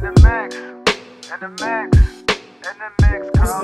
What's good,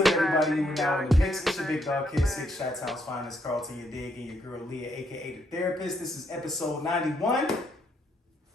everybody? You are now in the mix. It's your big dog, Kid 6, Chi-Town's finest, Carlton, your dig, and your girl, Leah, a.k.a. The Therapist. This is episode 91.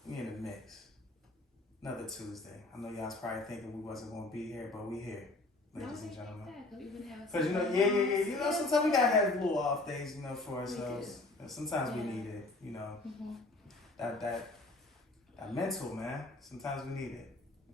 We in the mix. Another Tuesday. I know y'all's probably thinking we wasn't going to be here, but we here, ladies and gentlemen. Because, you know, sometimes we got to have little off days, you know, for ourselves. Sometimes we need it, you know. That mental, man. Sometimes we need it.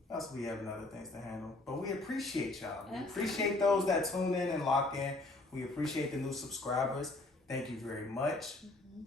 Plus, we have other things to handle. But we appreciate y'all. We appreciate those that tune in and lock in. We appreciate the new subscribers. Thank you very much.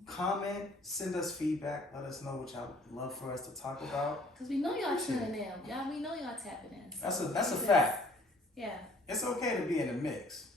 Comment, send us feedback. Let us know what y'all love for us to talk about. Because we know y'all tuning in. We know y'all tapping in. So that's a fact. Yeah. It's okay to be in the mix.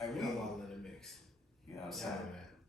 Like, we all in the mix. You know what I'm saying?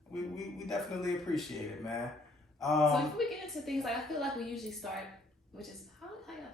We definitely appreciate it, man. So before we get into things, like I feel like we usually start, which is how y'all doing?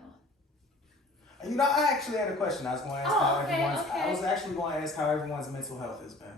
You know, I actually had a question. I was going to ask I was actually going to ask how everyone's mental health has been.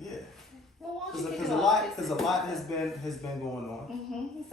Yeah. Well, because a lot has been going on.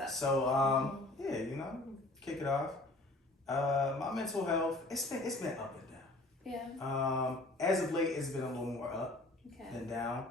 So yeah, you know, kick it off. My mental health, it's been up and down. Yeah. As of late, it's been a little more up than down.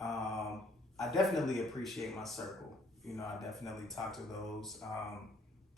I definitely appreciate my circle. You know, I definitely talk to those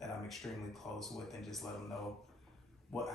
that I'm extremely close with and just let them know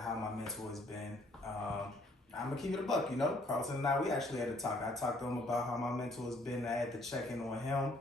how my mental has been. I'm gonna keep it a buck, you know. Carlton and I, we actually had a talk. I talked to him about how my mental has been. I had to check in on him.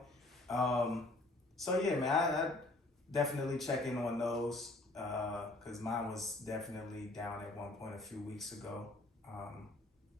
So yeah, man, I definitely check in on those because mine was definitely down at one point a few weeks ago.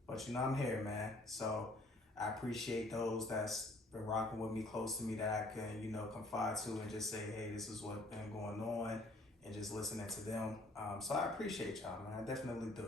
But you know, I'm here, man. So I appreciate those that's been rocking with me, close to me, that I can, you know, confide to and just say, hey, this is what's been going on. And just listening to them. So I appreciate y'all, man. I definitely do.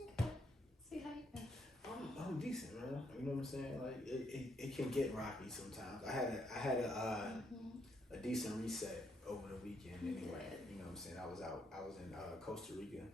Okay. See how you been? I'm decent, man. You know what I'm saying? Like it can get rocky sometimes. I had a decent reset over the weekend anyway. You know what I'm saying? I was in Costa Rica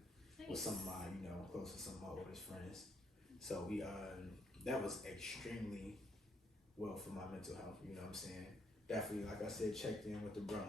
with some of my, you know, close to some of my oldest friends. So we that was extremely well for my mental health. You know what I'm saying? Definitely, like I said, checked in with the bro.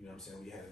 You know what I'm saying? We had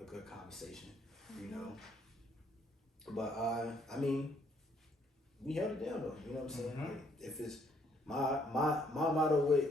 a good conversation, you know. But I mean, we held it down though. You know what I'm saying? Like, if it's my motto with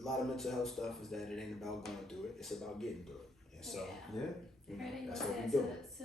a lot of mental health stuff is that it ain't about going through it; it's about getting through it. And so, you know, that's what we do. It's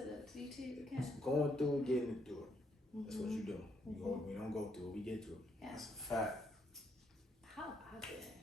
going through it, getting it through it. That's what you do. We don't go through it; we get through it. Yeah. That's a fact. How have I been?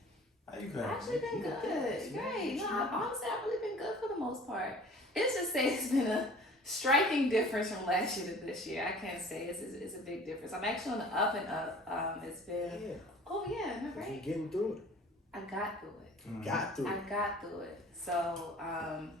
How you been? I've actually been good. Great. No, honestly, I've really been good for the most part. It's just say it's been a striking difference from last year to this year. I can't say it's a big difference. I'm actually on the up and up. It's been right? You're getting through it. I got through it. I got through it. So I'm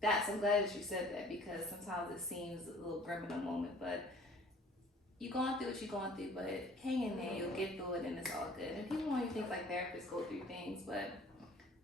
glad that you said that because sometimes it seems a little grim in a moment, but you're going through what you're going through, but hang in there, you'll get through it and it's all good. And people want you to think like therapists go through things, but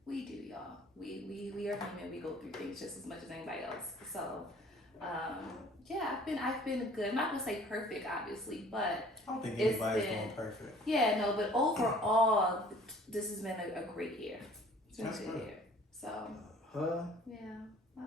we do, y'all. We are human, we go through things just as much as anybody else. So I've been good. I'm not gonna say perfect, obviously, but I don't think anybody's doing perfect. Yeah, no, but overall this has been a great year. It's been a good year. So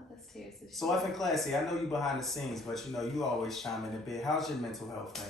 let's tears this So F and Classy, I know you behind the scenes, but you know you always chime in a bit. How's your mental health been?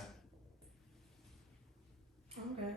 Okay.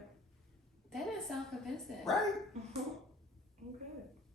That didn't sound convincing. Right? Okay.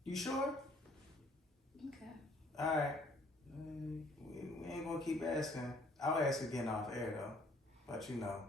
You sure? Okay. Alright. We ain't gonna keep asking. I'll ask again off air though. But you know.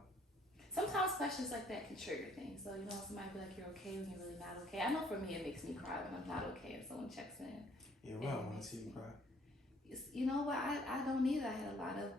Sometimes questions like that can trigger things. So, you know, somebody be like, you're okay when you're really not okay. I know for me it makes me cry when I'm not okay and someone checks in. Yeah, we don't want to see you cry. You know what? I don't either. I had a lot of,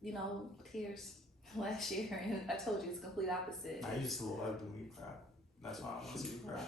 you know, tears last year, and I told you it's the complete opposite. Nah, you just a little ugly when you cry. That's why I don't want to see you cry.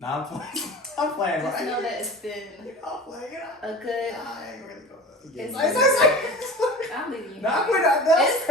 Nah, I'm playing. I'm playing, right? Just know that it's been I'm playing. a good. Nah, I ain't really going I'm leaving you. Nah, It's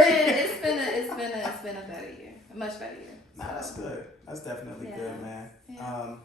been a better year, a much better year. Nah, that's good. That's definitely good, man. Yeah.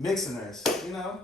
Mixiners, you know,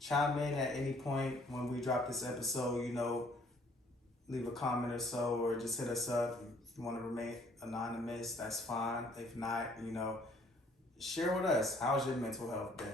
chime in at any point when we drop this episode, you know, leave a comment or so, or just hit us up. If you want to remain anonymous, that's fine. If not, you know, share with us. How's your mental health been?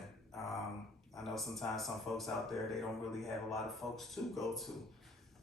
I know sometimes some folks out there, they don't really have a lot of folks to go to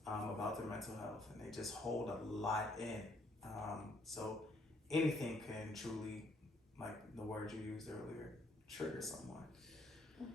about their mental health, and they just hold a lot in. So anything can truly, like the word you used earlier, trigger someone.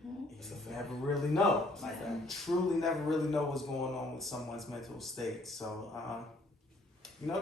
You never really know. Like, I truly never really know what's going on with someone's mental state. So,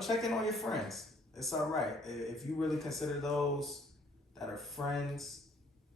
check in on your friends. It's all right. If you really consider those that are friends,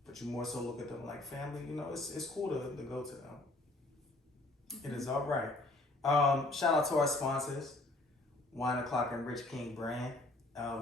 but you more so look at them like family, it's cool to go to them. It is all right. Shout out to our sponsors, Wine O'Clock and Rich King Brand.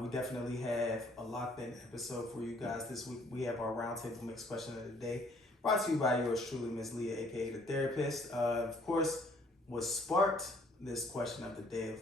We definitely have a locked in episode for you guys this week. We have our roundtable mixed question of the day, brought to you by yours truly, Miss Leah, aka the therapist. Of course, was sparked this question of the day.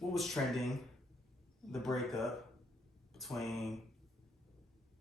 What was trending? The breakup between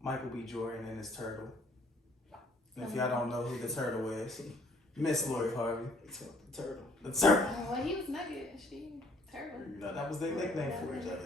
Michael B. Jordan and his turtle. And if y'all don't know who the turtle is, Miss Lori Harvey. The turtle. The turtle. Well, he was Nugget and she Turtle. That was their nickname for each other.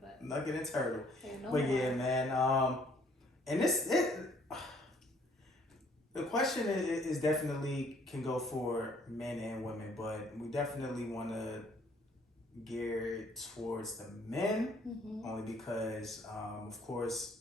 But Nugget and Turtle. No but more. yeah, man. And the question is definitely can go for men and women, but we definitely want to gear it towards the men, only because, of course,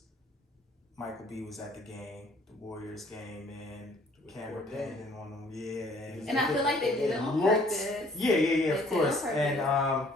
Michael B was at the game, the Warriors game, and camera panning on them, and I feel like they did it on purpose. Yeah, of course, and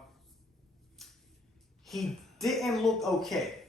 he didn't look okay.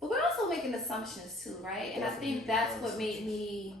But we're also making assumptions too, right? And I think that's what made me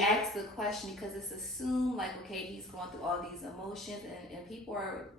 ask the question, because it's assumed like, okay, he's going through all these emotions, and people are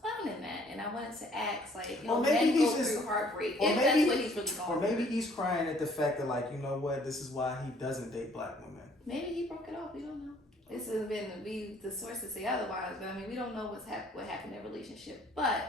clowning that. And I wanted to ask, like, men go through heartbreak, if that's what he's really going through. Or maybe he's crying at the fact that, like, you know what, this is why he doesn't date black women. Maybe he broke it off. We don't know. This has been the sources say otherwise, but I mean, we don't know what happened in their relationship. But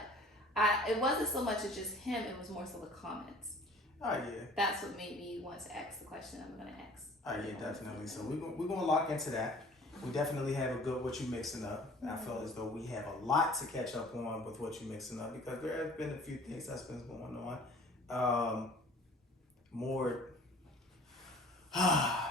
it wasn't so much as just him; it was more so the comments. Oh yeah. That's what made me want to ask the question I'm going to ask. Oh yeah, definitely. So we're gonna lock into that. We definitely have a good what you mixing up. I feel as though we have a lot to catch up on with what you mixing up, because there have been a few things that's been going on.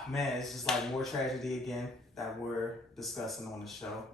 Man, it's just like more tragedy again that we're discussing on the show.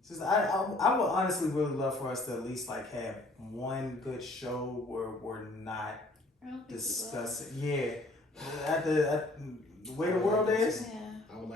It's just, I would honestly really love for us to at least like have one good show where we're not discussing. At the way the world is. Yeah.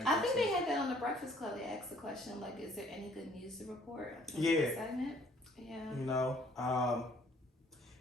I think they had that on the Breakfast Club. They asked the question, like, is there any good news to report? Segment. Yeah.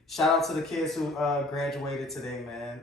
Shout out to the kids who graduated today, man.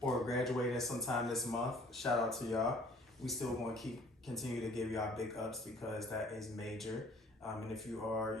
Or graduated sometime this month. Shout out to y'all. We still going to continue to give y'all big ups, because that is major. And if you are,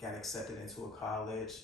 got accepted into a college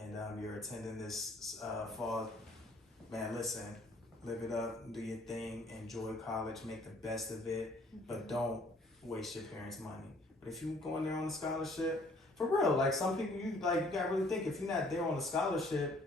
and you're attending this fall, man, listen, live it up, do your thing, enjoy college, make the best of it, but don't waste your parents' money. But if you going there on a scholarship, for real, like some people, you gotta really think, if you're not there on a scholarship,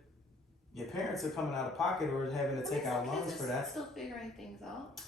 your parents are coming out of pocket or having to take out loans for that. Still figuring things out.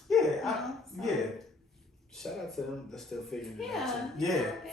Shout out to them that's still figuring it out.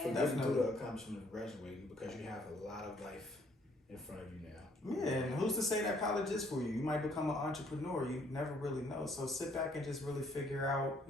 For definitely the accomplishment of graduating, because you have a lot of life in front of you now. Yeah, and who's to say that college is for you? You might become an entrepreneur. You never really know. So sit back and just really figure out,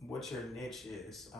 what your niche is.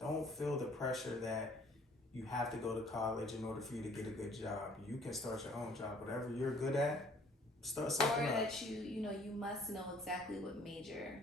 Don't feel the pressure that you have to go to college in order for you to get a good job. You can start your own job. Whatever you're good at, start something up. Or that you must know exactly what major,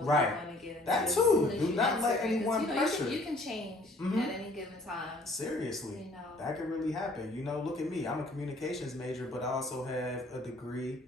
right. you want to get into. That too. Do not let anyone pressure. You can change at any given time. Seriously. That could really happen. Look at me. I'm a communications major, but I also have a degree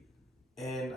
in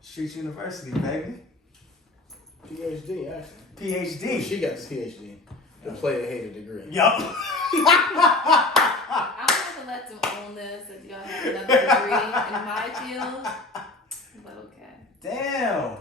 Street University, baby. PhD, actually. PhD. She got the PhD. The player hated degree. Yup. I'm going to let them own this, if y'all have another degree in my field. But okay. Damn.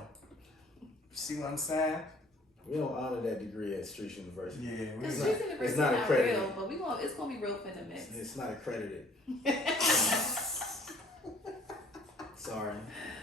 See what I'm saying? We don't honor that degree at Street University. Yeah, because Street University is not real, but it's gonna be real for the mix. It's not accredited. Sorry.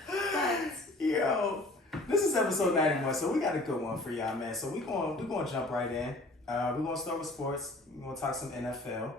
But, yo, this is episode 91, so we got a good one for y'all, man. So we're gonna jump right in. We're gonna start with sports. We're gonna talk some NFL.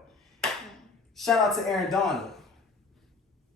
Shout out to Aaron Donald.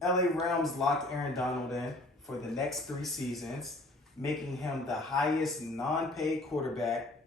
LA Rams locked Aaron Donald in for the next 3 seasons, making him the highest non-paid quarterback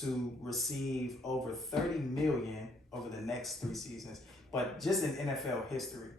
to receive over $30 million over the next 3 seasons. But just in NFL history,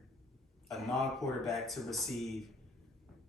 a non-quarterback to receive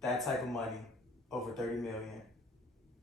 that type of money, over $30 million,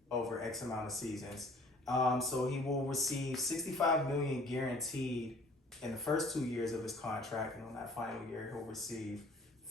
over X amount of seasons. So he will receive $65 million guaranteed in the first 2 years of his contract, and on that final year, he'll receive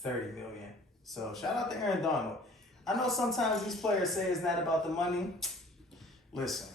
$30 million. So shout out to Aaron Donald. I know sometimes these players say it's not about the money. Listen,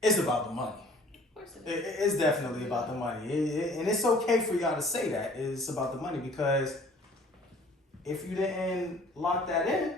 it's about the money. Of course it is. It's definitely about the money. And it's okay for y'all to say that it's about the money, because if you didn't lock that in,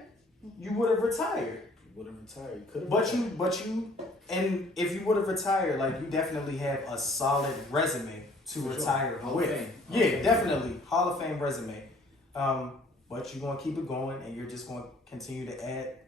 you would have retired. You would have retired. Could have. But you, and if you would have retired, like, you definitely have a solid resume to retire with. Yeah, definitely Hall of Fame resume. But you're gonna keep it going, and you're just gonna continue to add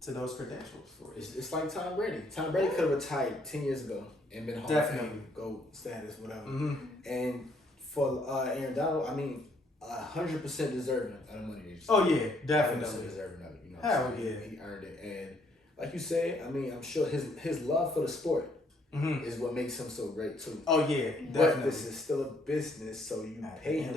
to those credentials. It's like Tom Brady. Tom Brady could have retired 10 years ago and been Hall of Fame, GOAT status, whatever. Mm-hmm. And for Aaron Donald, I mean, 100% deserving of the money. Oh yeah, 100% definitely. deserving of it. You know, Hell so yeah. He earned it, and like you said, I mean, I'm sure his love for the sport is what makes him so great too. Oh yeah, definitely. But this is still a business, so you At pay the end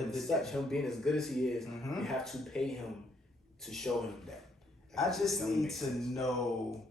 him of the as such. day. Him being as good as he is, you have to pay him to show him that. I just need to know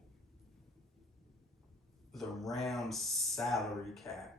the Rams' salary cap,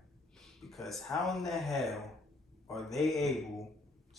because how in the hell are they able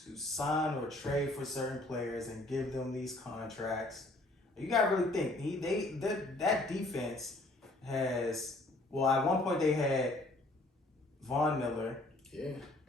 to sign or trade for certain players and give them these contracts? You gotta really think. That defense has, well, at one point they had Von Miller,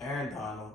Aaron Donald,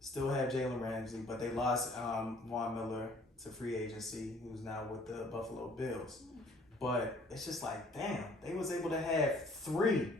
still had Jalen Ramsey, but they lost Von Miller to free agency, who's now with the Buffalo Bills. But it's just like, damn, they was able to have 3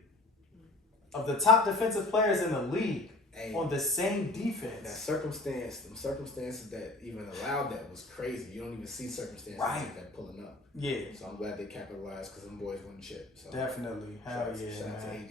of the top defensive players in the league on the same defense. Them circumstances that even allowed that was crazy. You don't even see circumstances like that pulling up. Yeah. So I'm glad they capitalized, because them boys won the chip. So Definitely. Hell yeah, shout out man.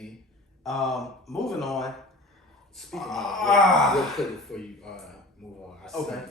to AD. Moving on. Speaking of, real quick before you move on,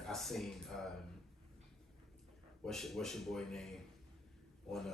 I seen what's your boy name on the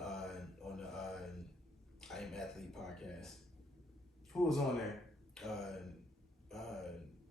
I Am Athlete podcast. Who was on there?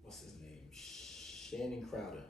What's his name? Shannon Crowder.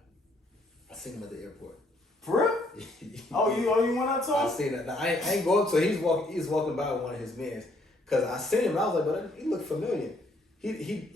I seen him at the airport. For real? you went out to him? I seen that. Now, I ain't go up to him. He's walking by with one of his men. Cause I seen him and I was like, but he looked familiar. He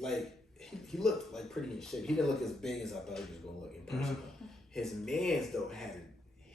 looked like pretty in shape. He didn't look as big as I thought he was gonna look in person. Mm-hmm. His mans though had a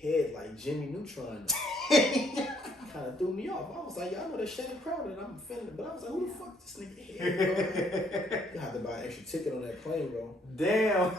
head like Jimmy Neutron. Kind of threw me off. I was like, y'all know that Shannon Crowder, and I'm feeling it. But I was like, who the fuck this nigga head, bro? You have to buy an extra ticket on that plane, bro. Damn.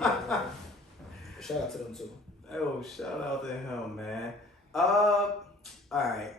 Yeah, shout out to them too. Oh, shout out to him, man. All right.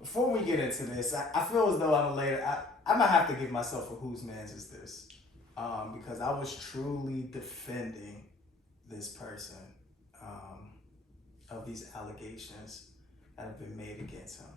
Before we get into this, I feel as though I'm gonna have to give myself a whose man's is this, because I was truly defending this person of these allegations that have been made against him.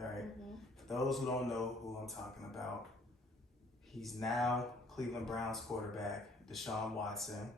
All right. Mm-hmm. For those who don't know who I'm talking about, he's now Cleveland Browns quarterback Deshaun Watson,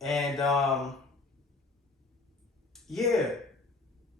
and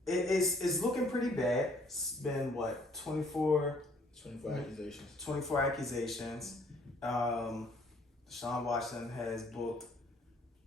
it's looking pretty bad. It's been what, 24 accusations. 24 accusations. Deshaun Watson has booked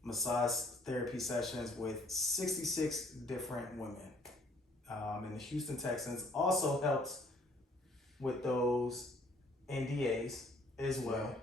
massage therapy sessions with 66 different women. And the Houston Texans also helps with those NDAs as well.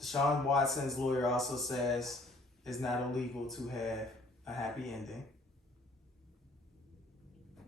Deshaun Watson's lawyer also says it's not illegal to have a happy ending.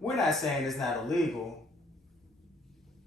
We're not saying it's not illegal,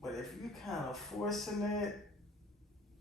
but if you're kind of forcing it,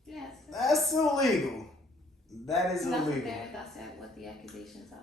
yes, that's illegal. That is illegal. That's what the accusations are.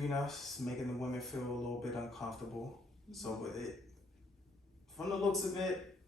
You know, it's making the women feel a little bit uncomfortable. Mm-hmm. So, but from the looks of it,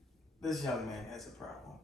this young man has a problem.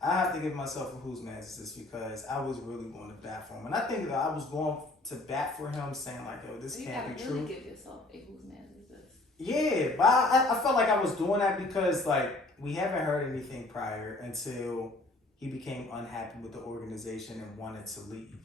I have to give myself a whose man is this, because I was really going to bat for him. And I think that I was going to bat for him, saying like, yo, this can't be true. You really give yourself a whose man is this. Yeah, but I felt like I was doing that because, like, we haven't heard anything prior until he became unhappy with the organization and wanted to leave.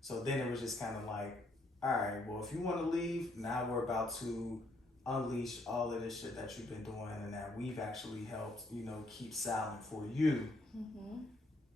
So then it was just kind of like, all right, well, if you want to leave, now we're about to unleash all of this shit that you've been doing and that we've actually helped, keep silent for you. Mm-hmm.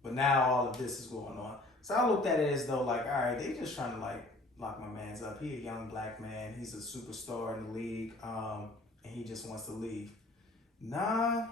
But now all of this is going on. So I looked at it as though, like, all right, they just trying to, like, lock my man's up. He a young black man. He's a superstar in the league, and he just wants to leave. Nah.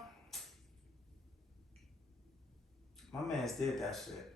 My man's did that shit.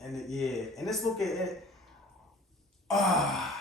And and let's look at it. I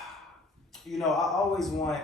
always want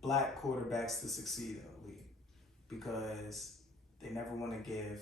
black quarterbacks to succeed in the league because they never want to give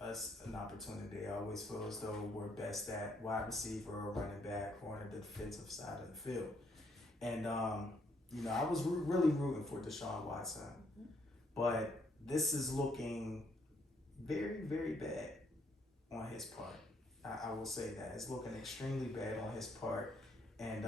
us an opportunity. They always feel as though we're best at wide receiver or running back or on the defensive side of the field. And, I was really rooting for Deshaun Watson. But this is looking very, very bad on his part. I will say that. It's looking extremely bad on his part. And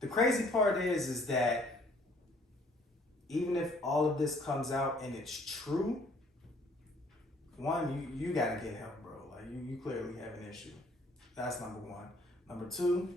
the crazy part is that even if all of this comes out and it's true, one, you gotta get help, bro. Like you clearly have an issue. That's number one. Number two,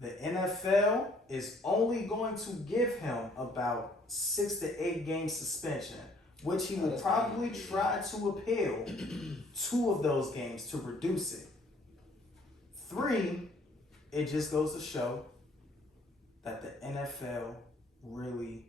the NFL is only going to give him about 6 to 8 game suspension, which he will probably try to appeal 2 of those games to reduce it. 3, it just goes to show that the NFL really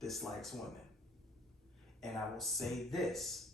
dislikes women. And I will say this.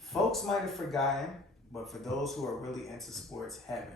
Folks might have forgotten, but for those who are really into sports, haven't.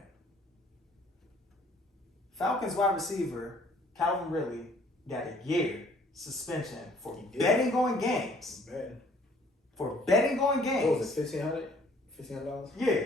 Falcons wide receiver Calvin Ridley got a year suspension for betting on games. For betting on games. What was it, $1,500? $1,500? Yeah.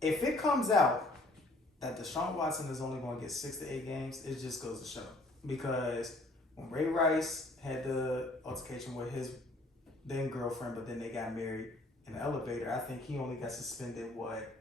If it comes out that Deshaun Watson is only going to get 6 to 8 games, it just goes to show. Because when Ray Rice had the altercation with his then girlfriend, but then they got married in the elevator, I think he only got suspended, what?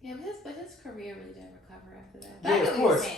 Yeah, but his career really didn't recover after that. Yeah, of course.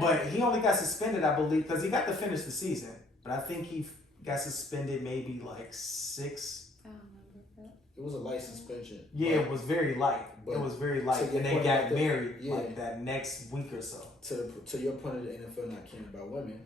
But he only got suspended, I believe, because he got to finish the season. But I think he got suspended maybe like 6. I don't remember that. It was a light suspension. Yeah, it was very light. It was very light. And they got married like that next week or so. To your point of the NFL not caring about women,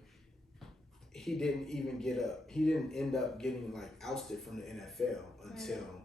he didn't end up getting like ousted from the NFL until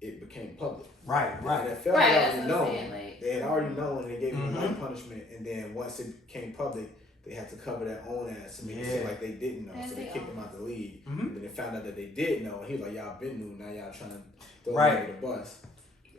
it became public. Right. The NFL had already known. They had already known, and they gave him a light punishment. And then once it became public, they had to cover their own ass to make it seem like they didn't know. So they kicked him out the league. And then they found out that they did know. And he was like, y'all been knew. Now y'all trying to throw me under the bus.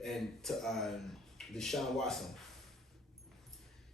And to Deshaun Watson,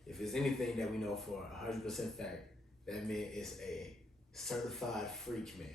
if there's anything that we know for 100% fact, that man is a certified freak man.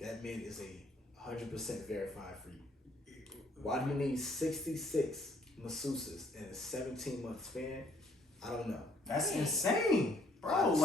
That man is a 100% verified freak. Why do you need 66 masseuses in a 17-month span? I don't know. That's insane, bro.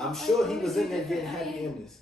I'm sure he was in there getting happy endings.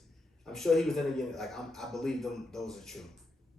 I'm sure he was in there getting I believe those are true.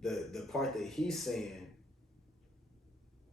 The part that he's saying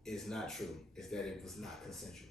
is not true. Is that it was not consensual.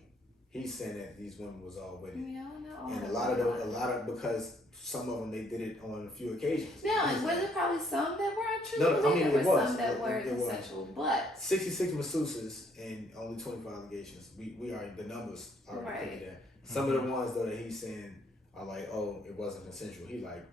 He's saying that these women was all with it. And a lot of because some of them they did it on a few occasions. Yeah, was there probably some that weren't true? No, I mean it was. Some that were consensual, but 66 masseuses and only 25 allegations. We are the numbers already put there. Some of the ones though that he's saying are like, oh, it wasn't consensual. He's like,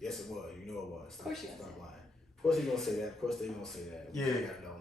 yes, it was. You know it was. Stop lying. Of course he's gonna say that. Of course they're gonna say that. Yeah. You gotta know,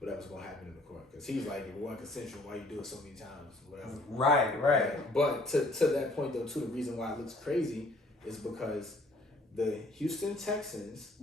whatever's gonna happen in the court. Because he's like, if it wasn't consensual, why you do it so many times? Whatever. Right. But to that point though, too, the reason why it looks crazy is because the Houston Texans,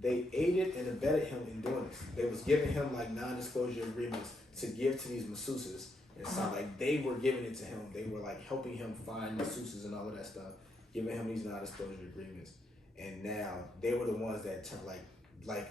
they aided and abetted him in doing this. They was giving him like non-disclosure agreements to give to these masseuses. It sounded like they were giving it to him. They were like helping him find masseuses and all of that stuff, giving him these non-disclosure agreements. And now they were the ones that turned like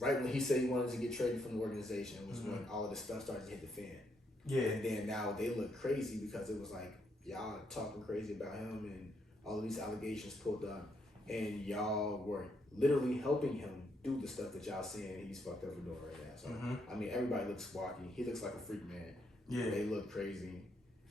right when he said he wanted to get traded from the organization was when all of this stuff started to hit the fan. Yeah. And then now they look crazy because it was like y'all talking crazy about him and all of these allegations pulled up, and y'all were literally helping him do the stuff that y'all saying he's fucked up for doing right now. So I mean, everybody looks squawky. He looks like a freak man. Yeah. They look crazy,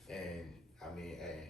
and I mean, hey,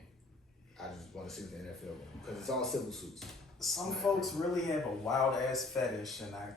I just want to see what the NFL because it's all civil suits. Some folks really have a wild ass fetish, and I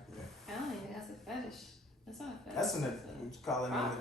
don't even think that's a fetish. That's not a fetish. That's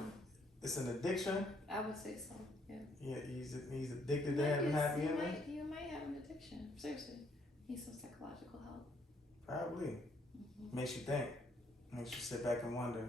it's an addiction. I would say so. Yeah. Yeah, he's addicted to having happy endings. You might have an addiction. Seriously, need some psychological help. Probably. Makes you think. Makes you sit back and wonder.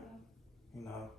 You know,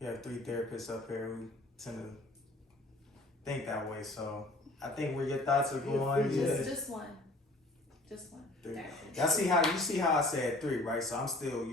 you have 3 therapists up here who tend to think that way. So I think where your thoughts are going. Just one. 3. Y'all see how I said 3, right? So I'm still,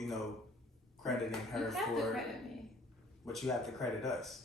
crediting her you have for to credit me. But you have to credit us.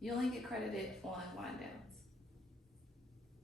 You only get credited on wind downs.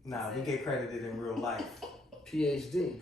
Nah, we get credited in real life. PhD.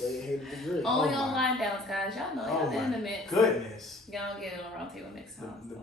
They hate a degree. Only on wind downs, guys. Y'all know y'all in the mix. Goodness. Y'all get it on round table next time. The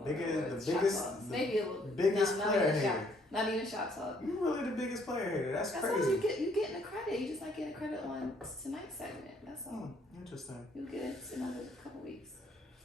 biggest not player even hater. Not even shot talk. You're really the biggest player hater. That's crazy. That's all you getting the credit. You just not getting credit on tonight's segment. That's all. Interesting. You'll get it in another couple weeks.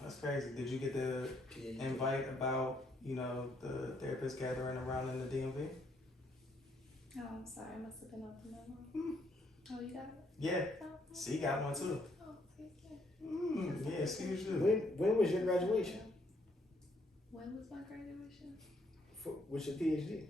That's crazy. Did you get the invite about, the therapist gathering around in the DMV? Oh, I'm sorry. I must have been off the memo. Oh, you got it? Yeah. Oh, C got one too. Oh, see. Yeah, C was you. When was your graduation? When was my graduation? What's your PhD?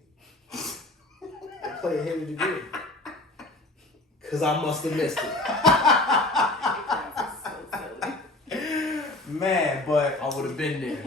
I play a heavy degree. Cause I must have missed it. Man, but I would have been there.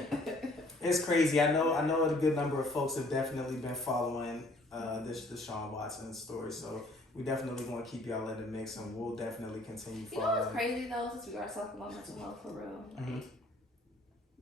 It's crazy. I know a good number of folks have definitely been following the Deshaun Watson story. So we definitely want to keep y'all in the mix, and we'll definitely continue following. You know what's crazy though, since we are talking about mental health for real, like,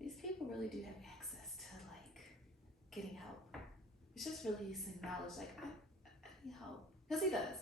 these people really do have access to getting help. It's just really to acknowledge I need help, because he does.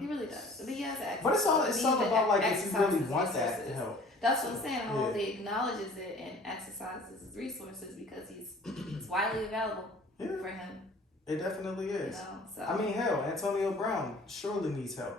He really does. But he has access. But it's all about if you really want that help. That's what I'm saying. How he acknowledges it and exercises his resources because it's widely available for him. It definitely is. So. I mean, hell, Antonio Brown surely needs help,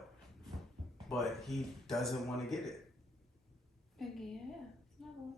but he doesn't want to get it.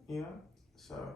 Yeah. So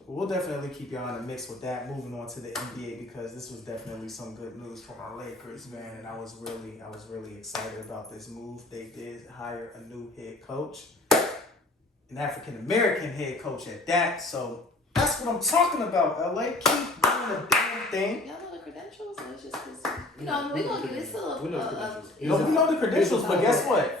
we'll definitely keep y'all in the mix with that. Moving on to the NBA, because this was definitely some good news for our Lakers, man. And I was really excited about this move. They did hire a new head coach, an African American head coach at that. So that's what I'm talking about. LA, keep doing the damn thing. Y'all know the credentials, or it's just because we're gonna get it still. We know the credentials. We know the credentials, but guess what?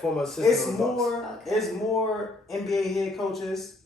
Former It's more NBA head coaches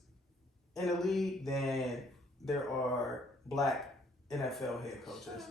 in the league than there are black NFL head coaches.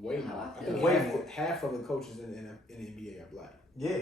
Way more. I think half of the coaches in the NBA are black. Yeah.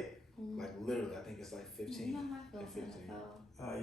Literally, I think it's 15.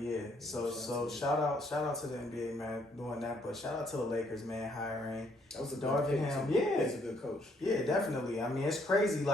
Yeah. So shout out to the NBA, man, doing that, but shout out to the Lakers, man, hiring that was a Darvin Ham. Yeah, he's a good coach. Yeah, definitely. I mean, it's crazy,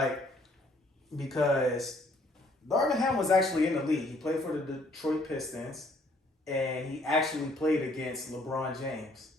because Darvin Ham was actually in the league. He played for the Detroit Pistons, and he actually played against LeBron James.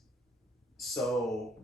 So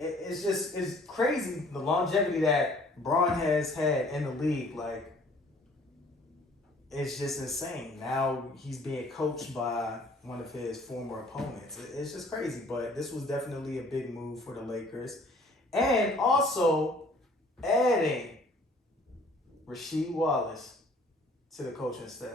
it's crazy the longevity that Bron has had in the league. It's just insane. Now he's being coached by one of his former opponents. It's just crazy, but this was definitely a big move for the Lakers. And also adding Rasheed Wallace to the coaching staff.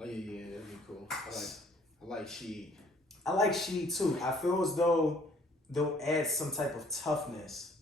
Oh yeah, that'd be cool. I like Sheed. I like Sheed too. I feel as though they'll add some type of toughness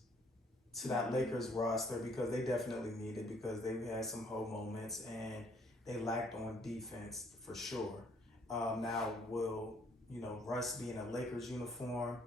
to that Lakers roster, because they definitely need it, because they had some whole moments and they lacked on defense for sure. Now, will Russ be in a Lakers uniform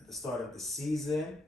at the start of the season?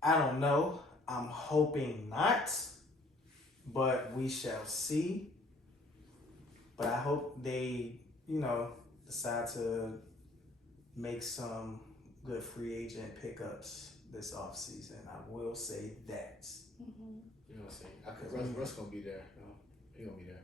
I don't know. I'm hoping not, but we shall see. But I hope they, decide to make some good free agent pickups this offseason. I will say that. You know what I'm saying? Russ gonna be there. He gonna be there.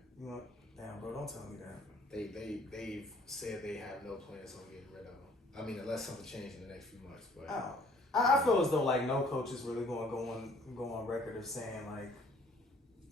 Damn, bro, don't tell me that. They've said they have no plans on getting rid of him. I mean, unless something changes in the next few months. But I feel as though no coach is really going to go on record of saying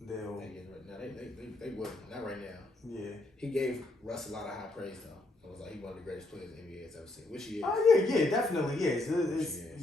they'll. They wouldn't. Not right now. Yeah. He gave Russ a lot of high praise though. I was like, he's one of the greatest players the NBA has ever seen, which he is. Oh yeah, definitely is.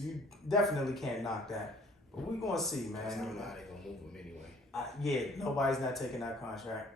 You definitely can't knock that. But we're gonna see, man. I don't know how they're gonna move him anyway. Yeah, nobody's not taking that contract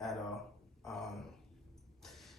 at all.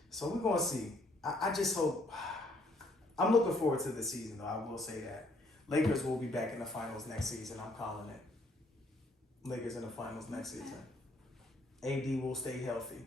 So we're gonna see. I just hope. I'm looking forward to the season, though. I will say that Lakers will be back in the finals next season. I'm calling it. Lakers in the finals next season. AD will stay healthy.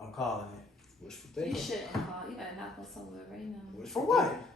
I'm calling it. Wishful thinking. You shouldn't call. You better knock on somewhere right now. Wishful For what? thinking.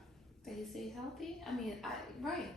That he stay healthy. I mean, right.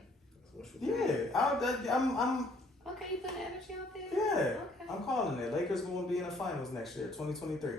Wishful thinking. Yeah, I'm. Okay, you put the energy out there. Yeah, Okay. I'm calling it. Lakers will be in the finals next year, 2023.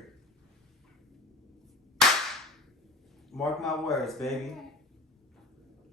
Mark my words, baby. Okay.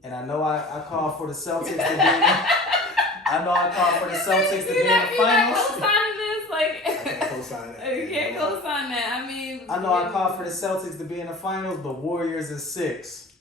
And I know I called for the Celtics to be in I know I called for the Celtics to be in the finals. Co-signing this, like I can't co-sign that. you can't co-sign that. I mean, I know I called for the Celtics to be in the finals, but Warriors is 6.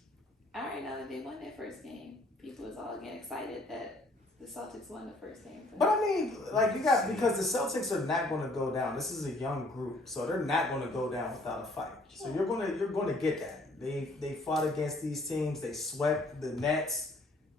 I already know that they won their first game. People was all getting excited that the Celtics won the first game. But I mean, like because the Celtics are not going to go down. This is a young group, so they're not going to go down without a fight. So you're going to get that. They fought against these teams. They swept the Nets.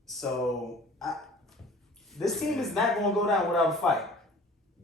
So this team is not going to go down without a fight.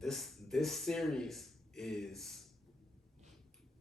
This series is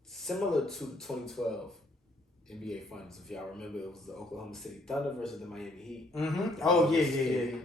similar to the 2012 NBA Finals. If y'all remember, it was the Oklahoma City Thunder versus the Miami Heat. Mm-hmm. Oh yeah.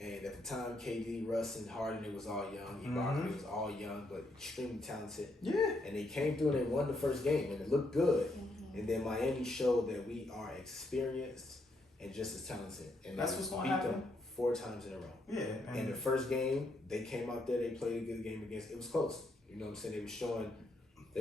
And at the time, KD, Russ, and Harden, it was all young. Ibaka, it was all young, but extremely talented. Yeah. And they came through and they won the first game, and it looked good. Mm-hmm. And then Miami showed that we are experienced and just as talented. And that's what's going to beat happen. them 4 times in a row. Yeah. And the first game, they came out there, they played a good game against. It was close. You know what I'm saying? They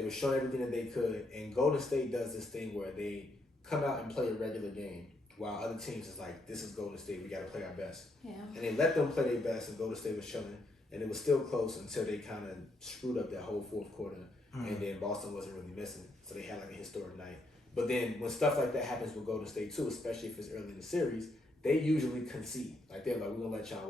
were showing everything that they could. And Golden State does this thing where they come out and play a regular game, while other teams is like, this is Golden State, we got to play our best. Yeah. And they let them play their best, and Golden State was chilling. And it was still close until they kind of screwed up that whole fourth quarter. Mm-hmm. And then Boston wasn't really missing. So they had like a historic night. But then when stuff like that happens with Golden State too, especially if it's early in the series, they usually concede. Like they're like, we're going to let y'all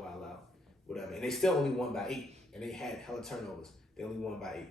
wild out, whatever. And they still only won by 8. And they had hella turnovers. They only won by 8.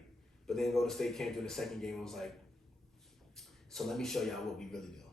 But then Golden State came through the second game and was like, so let me show y'all what we really do.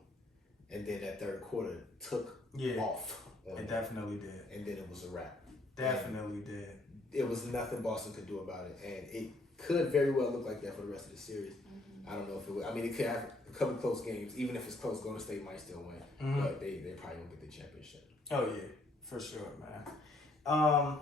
And then that third quarter took off. It definitely did. And then it was a wrap. Definitely did. It was nothing Boston could do about it. And it could very well look like that for the rest of the series. Mm-hmm. I don't know if it would. I mean, it could have a couple close games. Even if it's close, Golden State might still win. Mm-hmm. But they probably won't get the championship. Oh, yeah. For sure, man.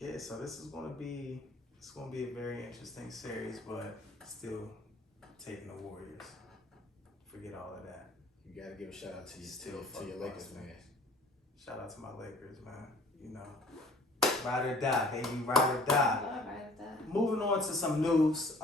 Yeah, so this is going to be a very interesting series, but still taking the Warriors. Forget all of that. You got to give a shout out to your Lakers, man. Shout out to my Lakers, man. You know, ride or die, baby, ride or die. Moving on to some news.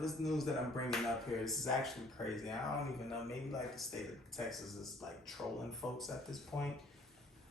This news that I'm bringing up here, this is actually crazy. I don't even know. Maybe like the state of Texas is like trolling folks at this point.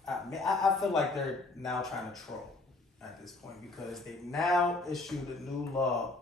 I feel like they're now trying to troll at this point because they now issued a new law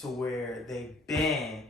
to where they ban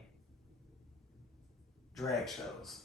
drag shows.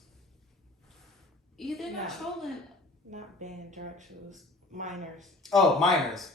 They're not trolling. Not banning drag shows. Minors. Oh, minors.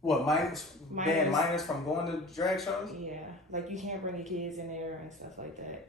What, minors? Ban minors from going to drag shows? Yeah. Like you can't bring your kids in there and stuff like that.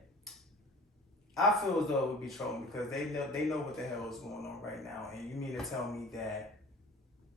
I feel as though it would be trolling because they know what the hell is going on right now. And you mean to tell me that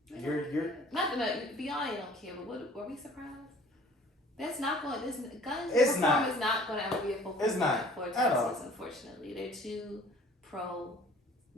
you're not beyond they don't care, but were we surprised? That's not going. This gun reform is not going to ever be a focal point for Texas. Unfortunately, they're too pro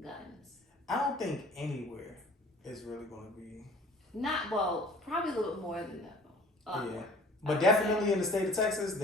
guns. I don't think anywhere is really going to be. Probably a little bit more than that. Yeah, but definitely in the state of Texas,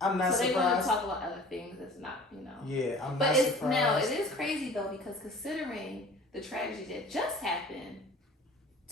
I'm not surprised. So they want to talk about other things that's not, Yeah, I'm not surprised. Now, it is crazy, though, because considering the tragedy that just happened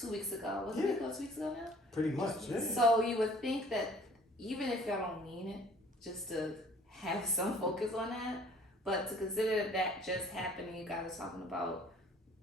2 weeks ago. Was it 2 weeks ago now? Pretty much, yeah. So you would think that even if y'all don't mean it, just to have some focus on that, but to consider that just happened and you guys are talking about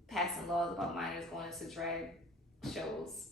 passing laws about minors going into drag shows.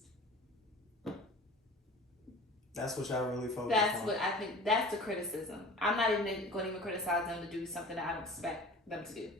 That's what y'all really focus on. That's what I think. That's the criticism. I'm not even going to even criticize them to do something that I don't expect them to do.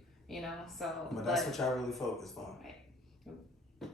So. But that's what y'all really focused on. Right.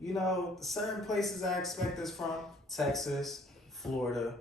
you know, certain places I expect this from: Texas, Florida,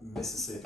Mississippi.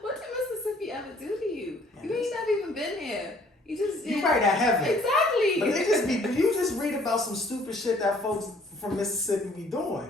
What did Mississippi ever do to you? Man, You ain't never even been there. You just you right, I haven't. Exactly. But they just be, you just read about some stupid shit that folks from Mississippi be doing.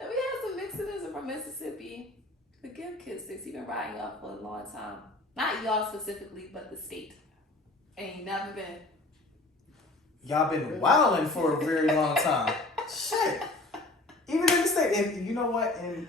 And we had some Mexicans from Mississippi. Forgive Kid Six. He been riding y'all for a long time. Not y'all specifically, but the state. Ain't never been. Y'all been wilding for a very long time. Shit. Even in the state. And you know what? And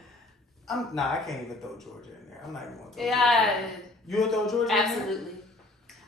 I can't even throw Georgia in there. I'm not even gonna throw Georgia in there. You gonna throw Georgia in there? Absolutely.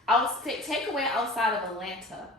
I'll take away outside of Atlanta.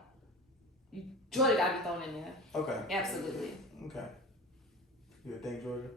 Georgia gotta be thrown in there. Okay. Absolutely. Okay. You think Georgia?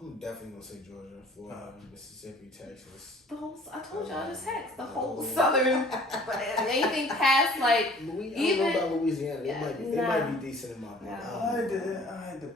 I'm definitely gonna say Georgia, Florida, Mississippi, Texas. The whole, I told y'all this text. The whole southern, but anything past like I don't know about Louisiana. They might be decent in my book. No. I had to.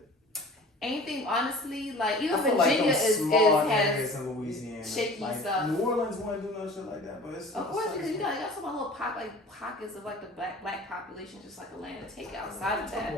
Anything honestly, like even I feel Virginia like is small has areas in Louisiana. shaky like, stuff. New Orleans wouldn't do no shit like that, but it's Of course, because you got some little pockets of like the black population, just like Atlanta. Take it outside of that. I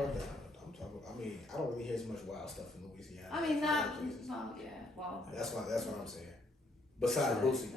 don't really hear as much wild stuff in Louisiana. I mean, well. That's what I'm saying. Besides Boosie.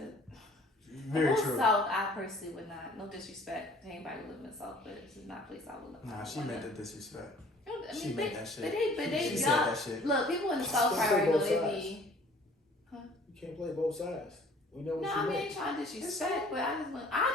very the true. South, I personally would not. No disrespect to anybody who lives in the South, but this is not a place I would live. Nah, she meant the disrespect. I mean, She meant that shit. But She said y'all, that shit. look, people in the South Let's probably play already both know they sides. be. You can't play both sides. We know what No, you I mean, I meant. ain't trying to disrespect, but I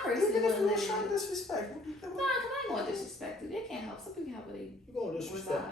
personally Even if wouldn't you live was trying to in. disrespect. Nah, because I ain't going to disrespect it. They can't help. Some people help, but they You going to disrespect.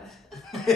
reside. You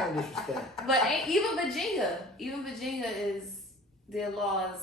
going to disrespect. But even Virginia is their laws,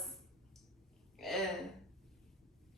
and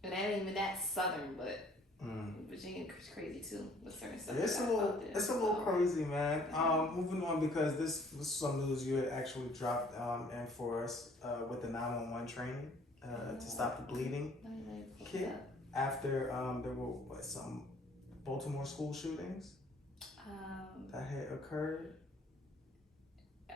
it ain't even that southern, but Virginia is crazy too with certain stuff. It's a little crazy, man. Moving on, because this was some news you had actually dropped in for us with the 911 training to stop the bleeding kit after there were some Baltimore school shootings that had occurred.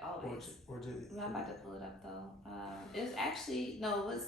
Always. I'm about to pull it up though. It was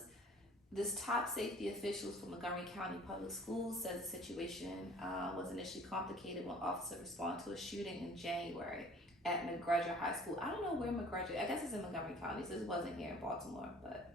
this top safety officials from Montgomery County Public Schools said the situation was initially complicated when officers responded to a shooting in January at McGregor High School. I don't know where McGregor, I guess it's in Montgomery County, so it wasn't here in Baltimore, but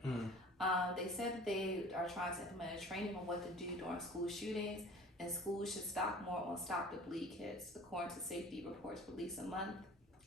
they said that they are trying to implement a training on what to do during school shootings, and schools should stock more on Stop the Bleed kits, according to safety reports released a month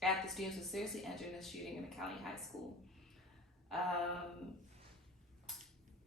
after students were seriously injured in a shooting in a county high school.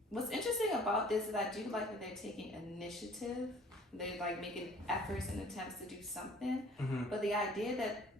What's interesting about this is I do like that they're taking initiative. They're like making efforts and attempts to do something. But the idea that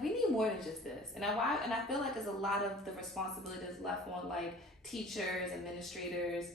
we need more than just this. And I feel like there's a lot of the responsibility that's left on like teachers, administrators.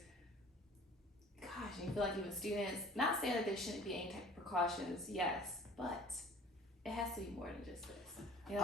Gosh, and you feel like even students, not saying that there shouldn't be any type of precautions, yes, but it has to be more than just this. You know?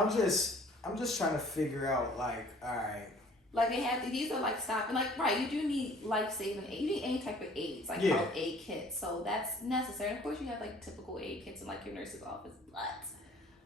I'm just trying to figure out, like, all right. Like they have these are like stop and like right, you do need life-saving aid. You need any type of aids, like health aid kits. So that's necessary. Of course you have like typical aid kits in like your nurse's office, but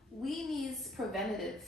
we need preventative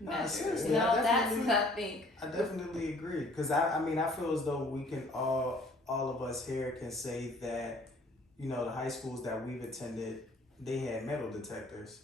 measures. Seriously, you know, that's what I think. I definitely agree. Because I mean I feel as though we can all of us here can say that, you know, the high schools that we've attended, they had metal detectors.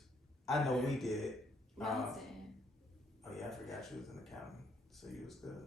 I know we did. No, oh yeah, I forgot you was in the county. So you was good.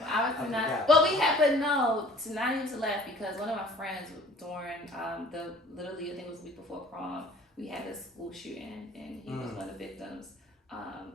I was not. But we had, but no, to not even to laugh because one of my friends during the literally I think it was the week before prom, we had a school shooting and he was one of the victims.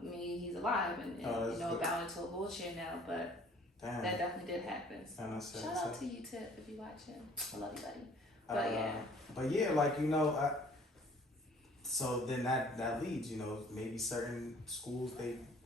He's alive and you know bound into a wheelchair now, but that definitely did happen. So shout out to you, Tip, if you watching. I love you, buddy. But yeah, like you know. So then that leads, you know, maybe certain schools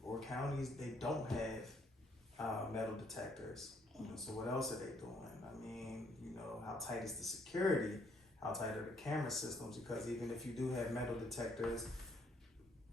or counties they don't have metal detectors. You know, so what else are they doing? I mean, you know, how tight is the security? How tight are the camera systems? Because even if you do have metal detectors,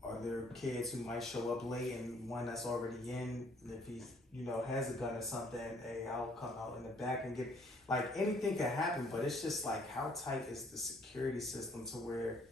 are there kids who might show up late and one that's already in? If he, you know, has a gun or something, hey, I'll come out in the back and get. Like anything could happen, but it's just like how tight is the security system to where.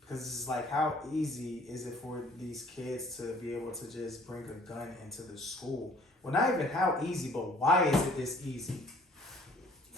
Because it's like, how easy is it for these kids to be able to just bring a gun into the school? Well, not even how easy, but why is it this easy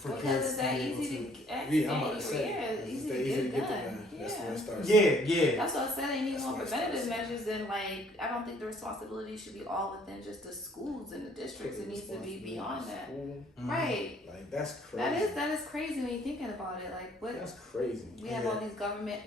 for because kids it's that to be able easy to. to access. Yeah, I'm about to say. Yeah, it's easy to easy get a gun. That's where it starts. Yeah. That's what I said. They need That's more where it preventative starts. measures than like. I don't think the responsibility should be all within just the schools and the districts. It needs to be beyond that. Mm-hmm. Right. Like that's crazy. That is crazy when you're thinking about it. Like what? That's crazy. We have all these government,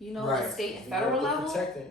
you know, Right. the state and You know federal what level.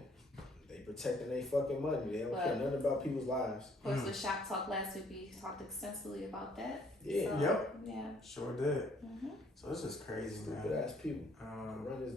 They protecting their fucking money. They don't care nothing about people's lives. Of course, with Shop Talk last week, we talked extensively about that. Yeah. So, Yep. Yeah. Sure did. Mm-hmm. So it's just crazy, Stupid man. ass people. Run this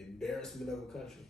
embarrassment of a country.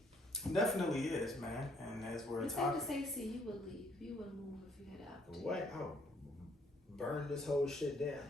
Definitely is, man. And as we're It's talking, safe to say, you would leave. You would move if you had the opportunity. What? I would burn this whole shit down.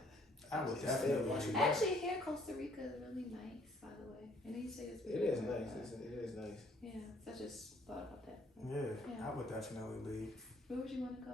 I would Just definitely. watch it. Actually, here Costa Rica is really nice, by the way. And you say it's It is nice. It is nice. Yeah, so I just thought about that. Yeah, I would definitely leave. Where would you want to go?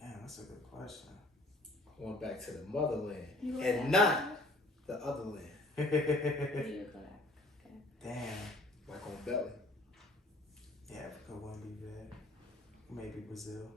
Damn, that's a good question. Going back to the motherland You go and to not Africa? the other land. You would go to Africa. Okay. Damn. Like on belly. Yeah, Africa wouldn't be bad. Maybe Brazil.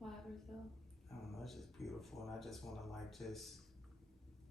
Why Brazil? I don't know, it's just beautiful, and I just want to just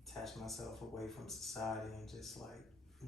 detach myself away from society and just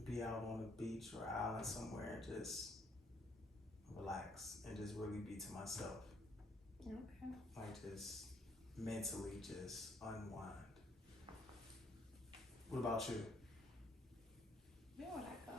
be out on a beach or island somewhere and just relax and just really be to myself. Okay. Just mentally just unwind. What about you? Where would I go?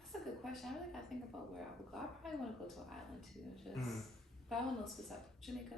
That's a good question. I really gotta think about where I would go. I probably want to go to an island too. But I don't know specific. Jamaica.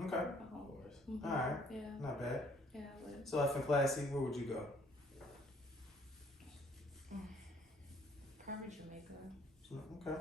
Okay. Of course. Mm-hmm. All right. Yeah. Not bad. Yeah, I would. So if in classy, where would you go? Probably Jamaica. Okay.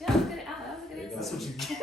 That was a good answer. That's what you get.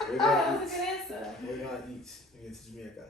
We're That gonna was a eat. good answer. We're gonna eat. We're going to Jamaica.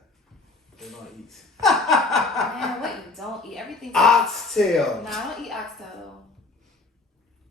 We're gonna eat. Man, what you don't eat? Everything. Oxtail. Nah, I don't eat oxtail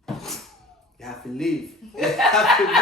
though. You have to leave. You have to move.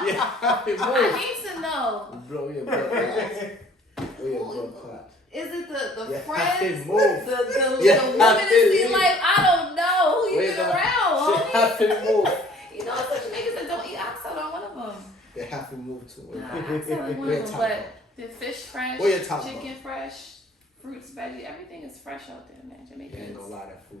You have to I move. need to know. Blow your blood clot. Blow your blood clot. Is it the You have friends? to move. The You woman have in to the leave. life? I don't know. Who you Wait been a- around, You homie? have to move. You know, such niggas that don't eat oxtail on one of them. You have to move to it. Nah, oxtail is one Where of them. top But the fish fresh, Where your top chicken fresh, fruits, veggie, everything is fresh out there, man. Jamaica. You ain't gonna lie, that food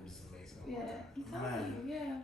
is amazing. Oh my Yeah, God. I'm telling you, yeah.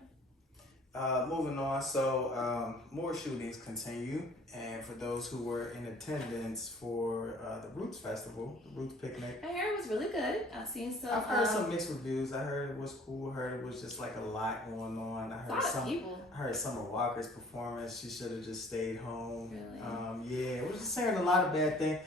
Moving on, so more shootings continue, and for those who were in attendance for the Roots Festival, the Roots Picnic, I heard it was really good. I've seen some. I've heard some mixed reviews. I heard it was cool. I heard it was just a lot going on. I a heard lot of people. I heard Summer Walker's performance. She should have just stayed home. Really? Yeah, it was just hearing a lot of bad things.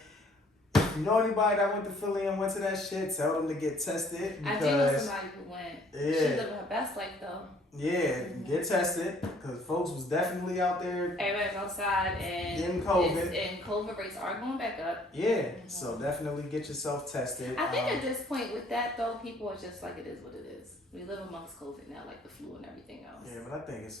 If you know anybody that went to Philly and went to that shit, tell them to get tested. I do know somebody who went. Yeah. She lived her best life though. Yeah, get tested because folks was definitely out there Everybody's outside and getting COVID. And COVID rates are going back up. Yeah, so definitely get yourself tested. I think at this point with that though, people are just like, it is what it is. We live amongst COVID now, like the flu and everything else. Yeah, but I think it's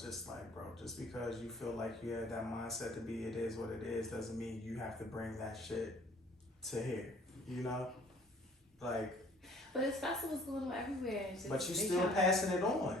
just bro, just because you feel like you have that mindset to be it is what it is doesn't mean you have to bring that shit to here, you know? But it's festivals going on everywhere. But you still passing it on.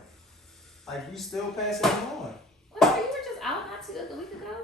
You still passing it on. Whatever, you were just out a week ago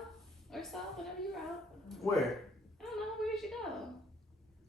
or so, whenever you were out. Where? I don't know, where did you go?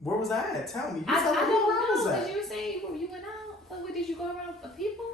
Where was I at? Tell me. You I tell me don't where I know, was because at. you were saying you went out. So where did you go around with people?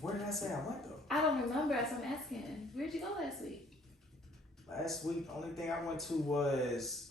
Where did I say I went though? I don't remember, as I'm asking. Where'd you go last week? Last week, the only thing I went to was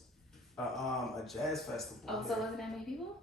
a jazz festival. Oh, so wasn't that many people?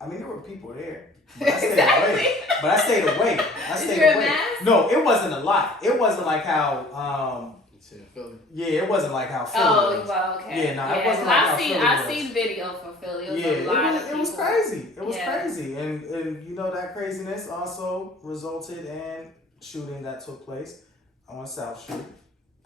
I mean, there were people there. But I stayed away. But I stayed away. Did you wear a mask? No, it wasn't a lot. It wasn't like how It's in Philly. yeah, it wasn't like how Philly Oh, was. well, okay. Yeah, no, it wasn't like how Philly I've was. seen video from Philly. It was Yeah, a lot of it was people. crazy. It was Yeah. crazy. And you know that craziness also resulted in shooting that took place on South Street.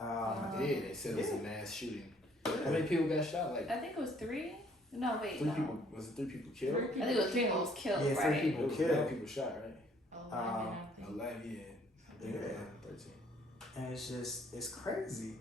Yeah, they said it was a mass shooting. How many people got shot? Like I think it was 3. No, wait. three no. people. Was it 3 people killed? I think it was 3 was killed, Yeah, 3 right? people It was killed. 11 people shot, right? Oh, I mean, 11, yeah. I think it was Yeah. 11, 13. And it's crazy.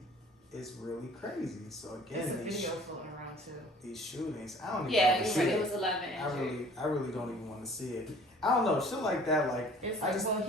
is really crazy. So There's again, a video floating around too. these shootings, I don't even Yeah, want you're to right. see It it. was 11 injured. I really don't even want to see it. I don't know, shit like that. Like It's I like, just, well,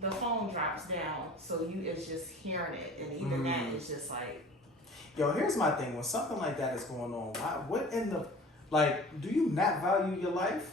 the phone drops down, so you is just hearing it, and even that is just like. yo, here's my thing. When something like that is going on, what in the, like, do you not value your life?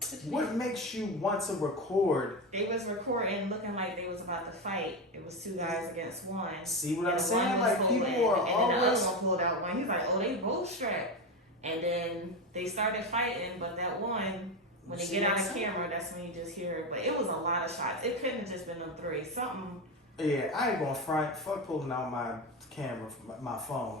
What makes you want to record? They was recording, looking like they was about to fight. It was 2 guys against 1. See what I'm And saying? one was Like holding, people are and then the always. other one pulled out one. He's like, oh, they both strapped. And then they started fighting, but that one, when they See get what out I'm of saying? camera, that's when you just hear it. But it was a lot of shots. It couldn't have just been them 3. Something. Yeah, I ain't gonna front. Fuck pulling out my camera, my phone.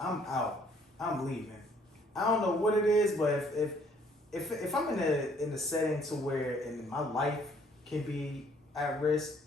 I'm out. I'm leaving. I don't know what it is, but if I'm in a setting to where and my life can be at risk,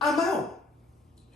I'm out.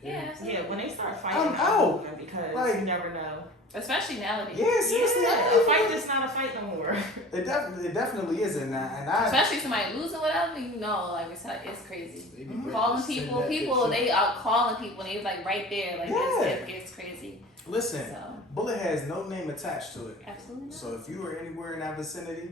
Yeah, Yeah, when they start fighting, I'm out. moving because Like- you never know. especially nowadays. Yeah, seriously. Yeah, a fight is not a fight no more. It definitely isn't, and I. Especially somebody losing whatever, you know, like it's crazy. They be ready to Calling send people, that people picture. they out calling people, and they like right there, like Yeah. it's crazy. Listen, So bullet has no name attached to it. absolutely. Not. So if you are anywhere in that vicinity,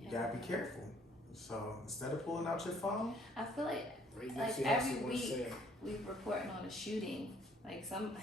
you Yeah. gotta be careful. So instead of pulling out your phone, I feel like Ray like Nipsey every Hussle once week said, we reporting on a shooting, like some,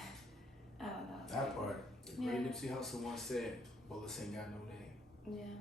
I don't know. that part. Yeah. Ray Nipsey Hussle once said, bullets ain't got no name. Yeah.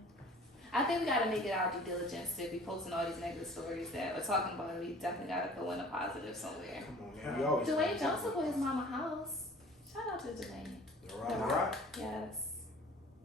I think we gotta make it our due diligence to be posting all these negative stories that we're talking about. We definitely gotta go in a positive somewhere. Come on, man. We always Dwayne Johnson bought his mama house. Shout out to Dwayne. The The Rock. Rock, Yes.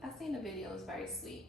I seen the video. It was very sweet.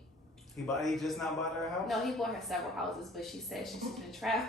he just now bought her house. No, he bought her several houses, but she said she's been traveling.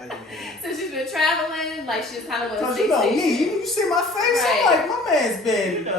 Like, man, So she's been traveling, like she's kind of with a Cause you know fixation. me, you see my face. Right. I'm like, my man's been No,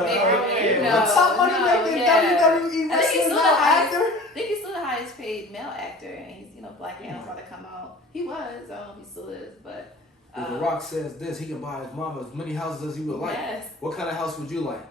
top money making yeah. WWE I think he's wrestling still now the highest- actor. I think he's still the highest paid male actor, and he's Black Adam's about to come out. He was, I don't know if he still is, but if The Rock says this, he can buy his mama as many houses as he would like. yes. What kind of house would you like?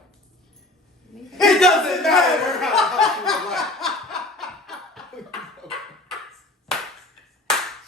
Me too. It doesn't matter. What kind of house you would like?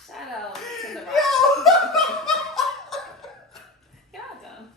Shout out to The Rock. Y'all dumb.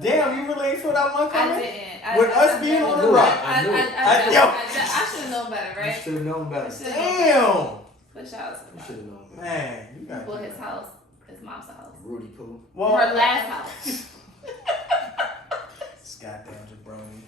Damn, you really ain't feel that one I coming? didn't. With us being on The Rock. I knew it. I should have known better, You right? should have known better. Should've known Damn. But shout out to You The should Rock. have known better. Man, you got Well, his house, his mom's house. Rudy Poo. well, Her last house. this goddamn jabroni.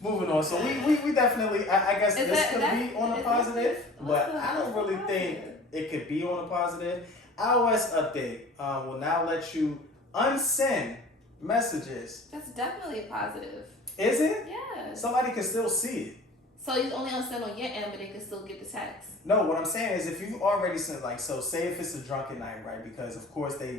Moving on, so we definitely, I guess Is this that- could that's- be on a is positive, that- but what's I don't really think it could be on a positive. iOS update will now let you unsend messages. That's definitely a positive. Is it? Yeah. Somebody can still see it. So you only unsend on your end, but they can still get the text. No, what I'm saying is if you already sent, like, so say if it's a drunken night, right? Because of course they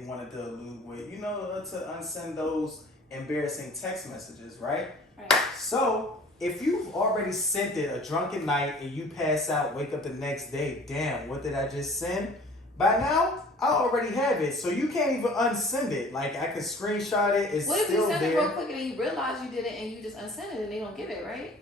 wanted to allude with, to unsend those embarrassing text messages, right? Right. So if you've already sent it a drunken night and you pass out, wake up the next day, damn, what did I just send? By now, I already have it, so you can't even unsend it. Like, I can screenshot it, it's What if you still send it real there. quick and then you realize you did it and you just unsend it and they don't get it, right?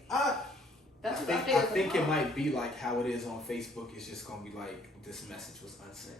That's what I think it might be like how it is on Facebook. It's just gonna be like this message was unsent.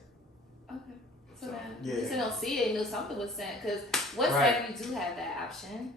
Okay. So So, then, yeah. at least they don't see it and knew something was sent. Because WhatsApp, Right. you do have that option.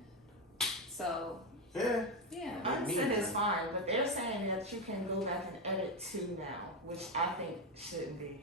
So, Yeah. yeah. Unsend is fine, but they're saying that you can go back and edit to now, which I think shouldn't be.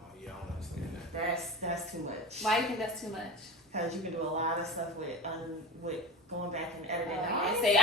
Oh yeah, I don't understand that. That's too much. Why do you think that's too much? Because you can do a lot of stuff with going back and editing. I didn't say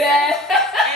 that.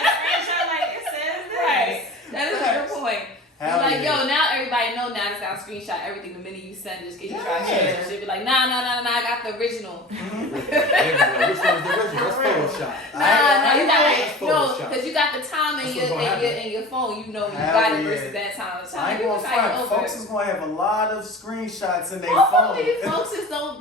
And screenshot like it says this. Right. That is a good point. Hell It's like, yeah. yo, now everybody know now it's got to screenshot everything the minute you send just get you try to Yeah. share it. Should be like, nah, I got the original. Which one is the original? That's Photoshop. Nah, you got That's Photoshop. because you got the time in That's your what's gonna happen. in your phone. You know you Hell got it yeah. versus that time. I ain't gonna front. Folks is gonna have a lot of screenshots in their phone. Hopefully, folks just don't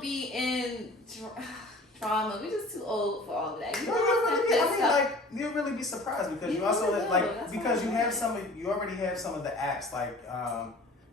be in trauma. We're just too old for all of that. You No, know you'll what I'm really be, saying? like you'll really be surprised because you You also really will. like That's because what you I'm have saying. you already have some of the apps like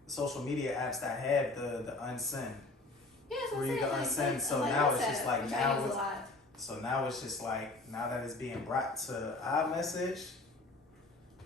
social media apps that have the unsend. Yeah, that's what where I'm you can saying. unsend. So Like now it's WhatsApp, just like which I now use a it's lot. so now it's just like now that it's being brought to iMessage.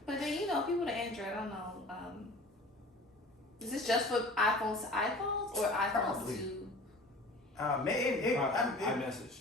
But then people to Android. I don't know. Is this just for iPhones to iPhones or iPhones Probably. to? I message.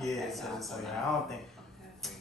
Yeah, so I don't think. Okay.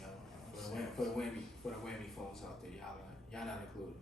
You know, for the whammy phones out there, y'all not included.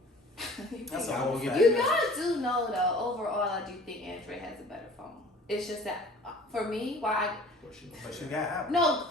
That's Y'all a won't get You that guys do know though. Overall, I do think Android has a better phone. It's just that for me, But you got Apple. no.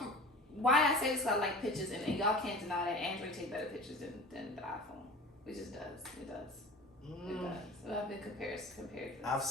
Why I say this? 'Cause I like pictures, and y'all can't deny that Android take better pictures than the iPhone. It just does. It does. It does. So I've been compared. I've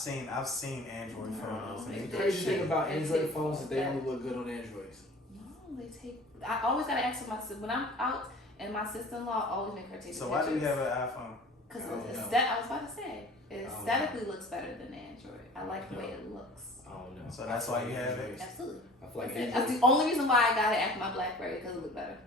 seen Android photos. The crazy thing about Android phones is they only look good on Androids. No, they take. I always gotta ask for my sister when I'm out, and my sister-in-law always make her take. So the why do you pictures. have an iPhone? Because I don't know. I was about to say, it aesthetically looks better than Android. I like the way it looks. I don't know. So that's why you have it? Absolutely. I feel like That's Android. the only reason why I got it after my BlackBerry, because it looked better.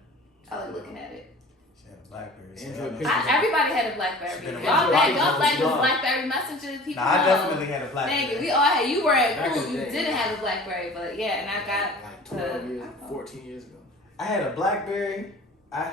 I like looking at it. She had a BlackBerry. Android pictures. Everybody had a BlackBerry. She's been Y'all around. black Long. was BlackBerry Messenger people. Nah, I know. definitely had a BlackBerry. Dang it, we all had. You were Back cool. in the You day. didn't have a BlackBerry, but yeah, and I got like 12 years, iPhone. 14 years ago. I had a BlackBerry. I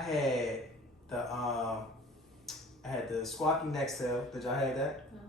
had the Squawky Nextel. Did y'all have that? No.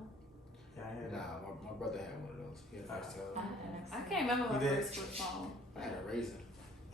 Yeah, I had that. Nah, my brother had one of those. He had a Nextel. I can't remember my You did? first flip phone. I had a Razor.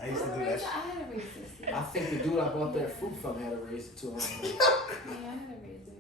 I used to do that. I had a Razor. I think the dude I bought that fruit from had a Razor too. I don't know. Yeah, I had a Razor.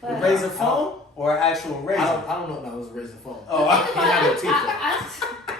The But, Razor phone or actual Razor? I don't know. No, it was a Razor phone. Oh, the thing he had about a it, teeth.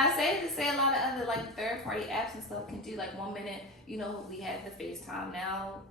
I say to say a lot of other like third party apps and stuff can do like 1 minute, we had the FaceTime now,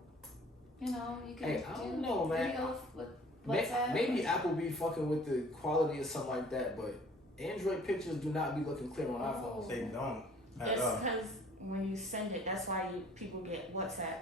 you can Hey, I do don't know, man. videos with WhatsApp. Maybe Apple be fucking with the quality or something like that, but Android pictures do not be looking clear on iPhones. They don't at It's all. because when you send it, that's why people get WhatsApp,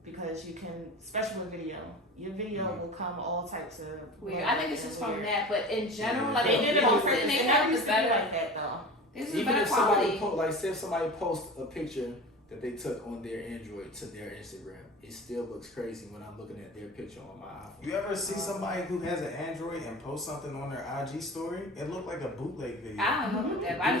because you can, especially with video, your video will come all types of Weird. I think it's just from weird. that, but in general, like They did it on posting, purpose. they They have never the used to be better. like that though. This is Even better if somebody quality. say if somebody posts a picture that they took on their Android to their Instagram, it still looks crazy when I'm looking at their picture on my iPhone. You ever see somebody who has an Android and post something on their IG story? It looked like a bootleg video. I don't know about that, but I You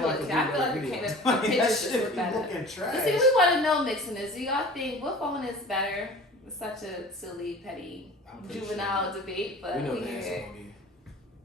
feel like like a I feel like video. the That pictures just shit look be better. looking trash. But see, we want to know, mixing this. Do y'all think what phone is better? It's such a silly, petty, I'm pretty juvenile debate, but We know we the hear answer it. won't be.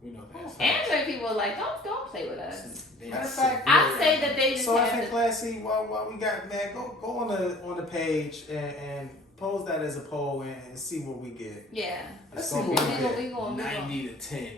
We know the answer. Android people are like, don't play with us. Matter of fact, I say that they just So I have think to. classy. While we got man, go on the page and pose that as a poll and see what we get. Yeah. Let's It's see what we gonna get. We going. 90 to 10.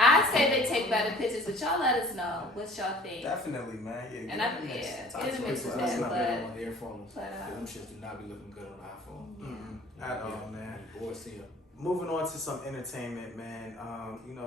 I say they take better pictures, but y'all let us know what y'all think. Definitely, man. Yeah, And get in the mix. Talk get in to the us mix with about that, That's it. not but- better on their phones. but, Them shits do not be looking good on iPhone. At all, man. Or see them. Moving on to some entertainment, man.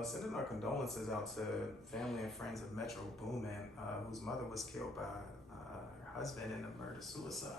Sending our condolences out to family and friends of Metro Boomin, whose mother was killed by her husband in a murder-suicide.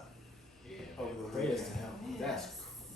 Yeah. Over the Prayers to weekend. him. That's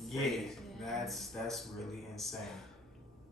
Yeah, that's really insane.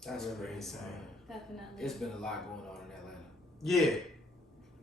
That's Really crazy. insane. Man. Definitely. It's been a lot going on in Atlanta. Yeah,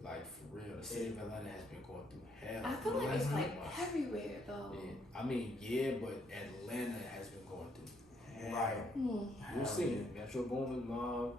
Like for real, the city of Atlanta has been going through hell. I feel for the like it's last like few months. everywhere though. Yeah. I mean, yeah, but Atlanta has been going through. right. You've seen it. Metro Boomin, Mob,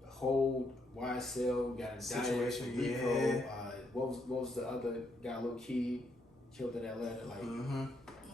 the whole YSL got a Situation, Rico. yeah. What was the other guy, Lil Key, killed in Atlanta? Like Mm-hmm.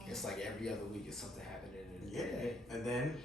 it's like every other week is something happening. Yeah, and then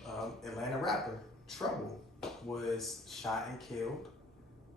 Atlanta rapper Trouble was shot and killed.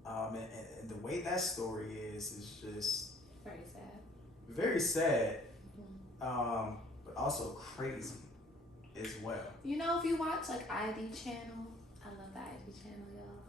And the way that story is just Very sad. very sad, but also crazy as well. If you watch like ID channel, I love the ID channel, y'all.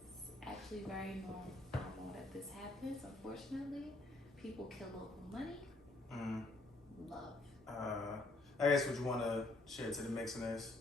It's actually very normal that this happens. Unfortunately, people kill local money. Love. I guess what you want to share to the mixers,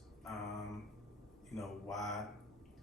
why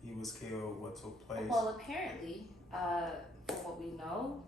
he was killed, what took place. Well, apparently, from what we know,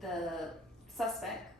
the suspect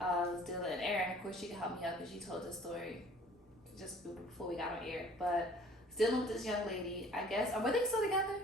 was dealing, and Erin, of course, she can help me out because she told this story just before we got on air. But dealing with this young lady, I guess, were they still together?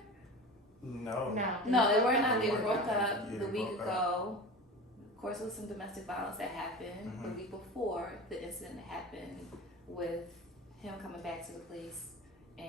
No. No, they were not. They They weren't. broke up Yeah, the they week broke ago. Of course, it was some domestic violence that happened the Mhm. week before the incident that happened with him coming back to the place and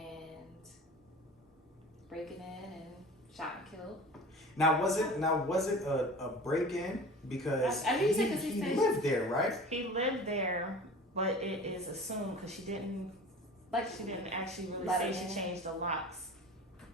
breaking in and shot and killed. Now was it a break-in because I didn't say 'cause he he said- lived there, right? He lived there, but it is assumed because she didn't Like actually really Let say him she in. changed the locks.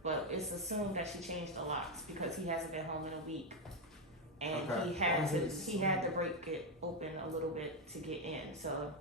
but it's assumed that she changed the locks because he hasn't been home in a week, and Okay. he had to break it open a little bit to get in. So,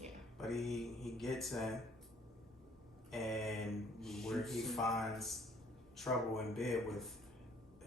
yeah. But he gets in, and where he finds trouble in bed with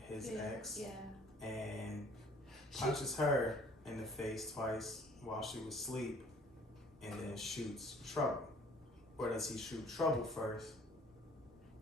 his ex, and punches her in the face twice while she was asleep, and then shoots Trouble. Or does he shoot Trouble first?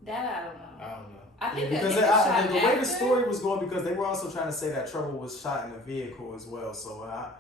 That I don't know. I don't know. I think because that the way the story was going, because they were also trying to say that Trouble was shot in a vehicle as well. So I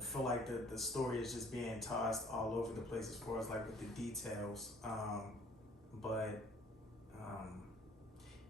feel like the story is just being tossed all over the place as far as like with the details.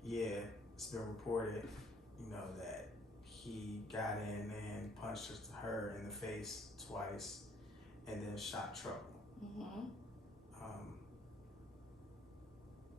Yeah, it's been reported, that he got in and punched her in the face twice, and then shot Trouble.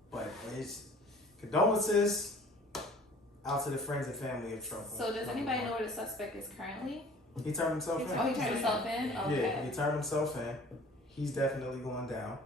But it's condolences out to the friends and family of Trouble. So does anybody know where the suspect is currently? He turned himself in. Oh, he turned himself in? Okay. Yeah, he turned himself in. He's definitely going down.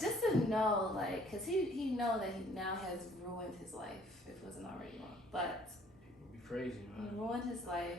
Just to know, like, because he know that he now has ruined his life, if it wasn't already wrong. But It'd be crazy, man. he ruined his life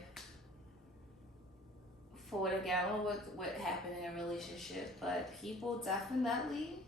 for, again, I don't know what happened in a relationship, but people definitely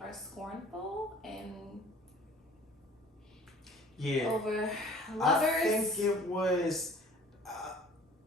are scornful and over lovers. I think it was.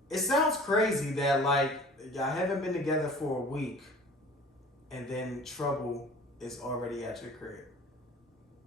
It sounds crazy that like y'all haven't been together for a week, and then Trouble is already at your crib.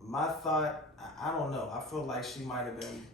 My thought, I don't know. I feel like she might have been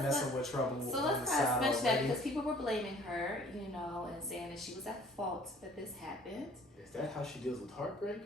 messing with Trouble. So let's kind of mention that because people were blaming her, and saying that she was at fault that this happened. Is that how she deals with heartbreak?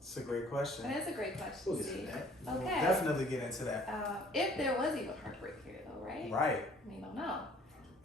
It's a great question. That is a great question. We'll get into that. Okay. We'll definitely get into that. If there was even heartbreak here, though, right? Right. We don't know.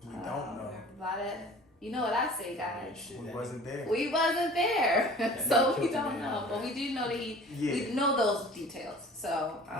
We don't know. A lot of, you know what I say, guys. We wasn't there. We wasn't there, so we don't know. But we do know that we know those details. So, we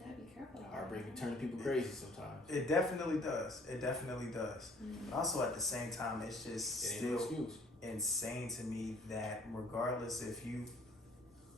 gotta be careful. Heartbreak can turn people crazy sometimes. It definitely does. It definitely does. But also at the same time, it's just still insane to me that regardless if you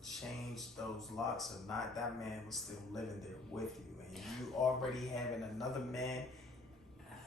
changed those locks or not, that man was still living there with you, man. You already having another man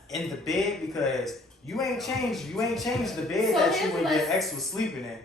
in the bed because you ain't changed the bed that you and your ex was sleeping in.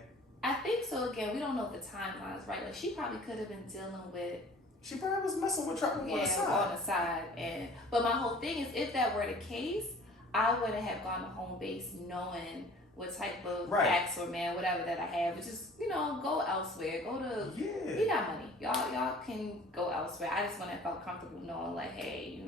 I think so. Again, we don't know if the timeline is right. Like she probably could have been dealing with. She probably was messing with Trouble on the side. But my whole thing is, if that were the case, I wouldn't have gone to home base knowing what type of ex or man, whatever that I have, but just go elsewhere. Go to he got money. Y'all can go elsewhere. I just wouldn't have felt comfortable knowing like, hey,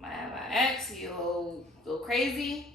my ex, he'll go crazy.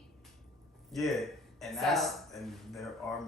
Yeah, and and there are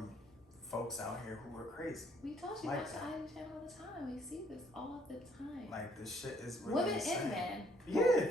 folks out here who are crazy. We talk about the Irish channel all the time. We see this all the time. Like this shit is really women insane. and men. Yeah,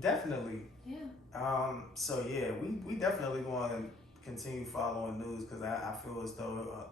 definitely. Yeah. So yeah, we definitely going to continue following news because I feel as though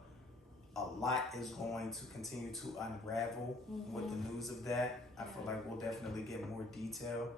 a lot is going to continue to unravel with the news of that. I feel like we'll definitely get more detail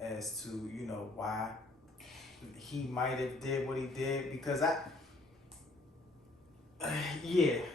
as to why he might have did what he did because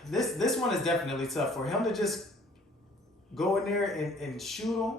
this one is definitely tough for him to just go in there and shoot him.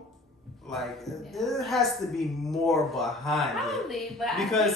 Like there has to be more behind it. But because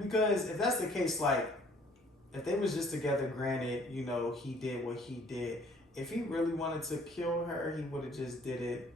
because if that's the case, like if they was just together, granted, he did what he did. If he really wanted to kill her, he would have just did it.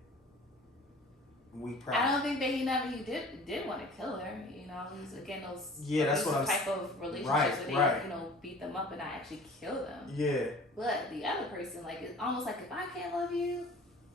I don't think that he did want to kill her. He's again those that's what I'm type of relationships where they beat them up and not actually kill them. Yeah. But the other person, like it's almost like if I can't love you,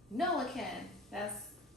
no one can. That's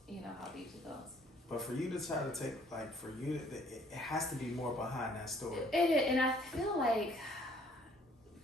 how it usually goes. But for you to try to take it has to be more behind that story. And I feel like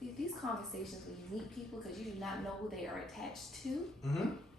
these conversations when you meet people because you do not know who they are attached to.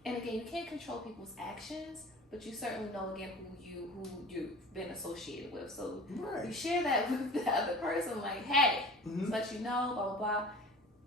And again, you can't control people's actions. But you certainly know again who you've been associated with. So you share that with the other person, like, hey, let you know, blah blah blah,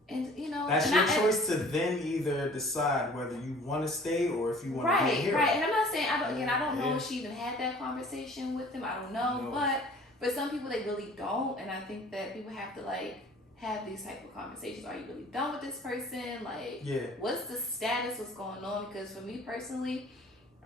and that's your choice to then either decide whether you want to stay or if you want to be here. Right. And I'm not saying I don't know if she even had that conversation with him. I don't know, but For some people, they really don't, and I think that people have to like have these type of conversations. Are you really done with this person? Like, what's the status? What's going on? Because for me personally,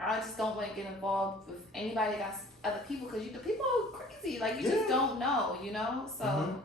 I just don't want to get involved with anybody that's other people because the people are crazy. Like, you just don't know, you know? So,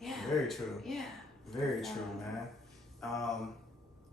yeah. Very true. Yeah. Very true, man.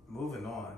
Moving on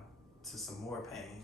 to some more pain.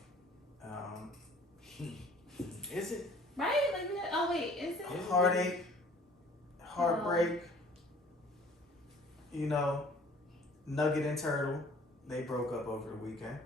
Is it? Right? Like, oh, wait, is it? Heartache, heartbreak. You know, Nugget and Turtle, they broke up over the weekend.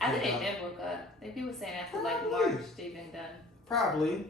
I think they never broke up. People saying after like March they've been done. Probably.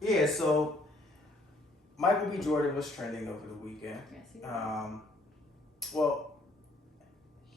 Yeah. So Michael B. Jordan was trending over the weekend. Yes, well,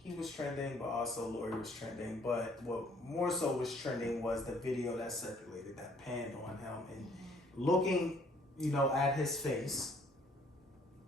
he was trending, but also Lori was trending. But what more so was trending was the video that circulated that panned on him and looking, you know, at his face.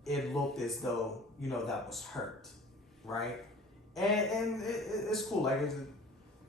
It looked as though, you know, that was hurt, right? And it's cool, like,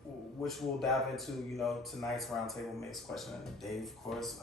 which we'll dive into, you know, tonight's roundtable mix question of the day, of course.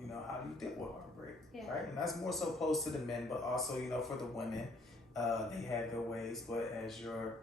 You know, how do you deal with heartbreak, right? And that's more so posed to the men, but also, you know, for the women, they have their ways. But as your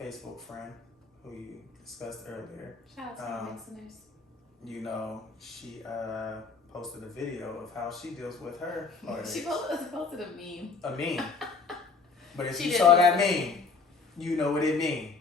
Facebook friend, who you discussed earlier, shout out to my listeners. You know, she posted a video of how she deals with her heartache. She posted a meme. A meme. But if you saw that meme, you know what it means.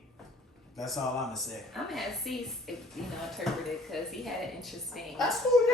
That's all I'm gonna say. I'm gonna have Cease, interpret it because he had an interesting. That's cool.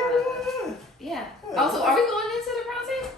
Yeah. Also, are we going into the round table?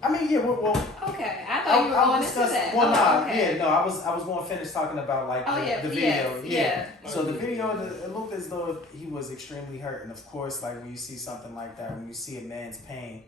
I mean, yeah. Well. Okay, I thought you were going into that. Well, okay. yeah, no. I was going to finish talking about like the video. Yes. So the video, it looked as though he was extremely hurt, and of course, like when you see something like that, when you see a man's pain,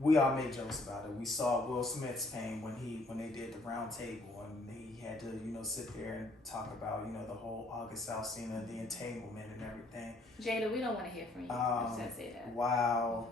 we all made jokes about it. We saw Will Smith's pain when they did the round table, and he had to sit there and talk about the whole August Alsina, the entanglement and everything. Jada, we don't want to hear from you. I just say that. Wow.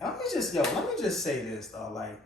Let me just say this though, like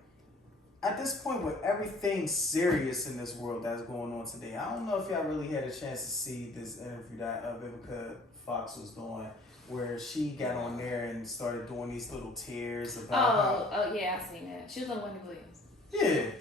at this point with everything serious in this world that's going on today, I don't know if y'all really had a chance to see this interview that Vivica Fox was doing, where she got on there and started doing these little tears about. Oh yeah, I seen that. She was on Wendy Williams. Yeah.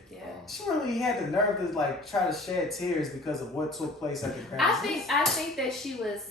She really had the nerve to like try to shed tears because of what took place at the Grammys. I think that she was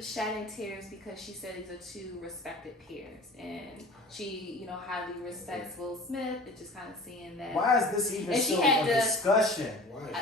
shedding tears because she said these are two respected peers, and she, highly respects Will Smith, and just kind of seeing that. Why is this even still a discussion?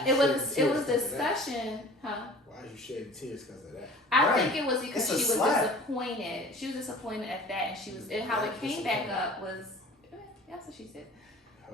It was discussion, huh? Why is you shedding tears because of that? I think it was because she was disappointed. She was disappointed at that, and she was. And how it came back up was. That's what she said.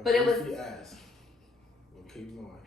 But it was. Keep going.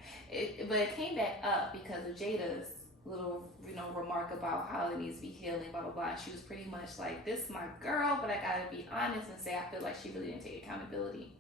But it came back up because of Jada's little, remark about how it needs to be healing, blah, blah, blah. She was pretty much like, this is my girl, but I gotta be honest and say I feel like she really didn't take accountability.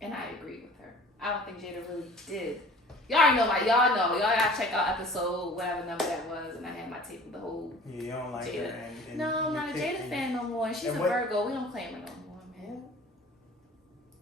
And I agree with her. I don't think Jada really did. Y'all already know y'all gotta check out episode, whatever number that was, and I had my tape with the whole you don't like Jada. her. And no, I'm not a Jada fan no more. She's a Virgo. We don't claim her no more, man.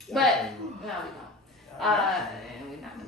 Yeah, but, no, we don't.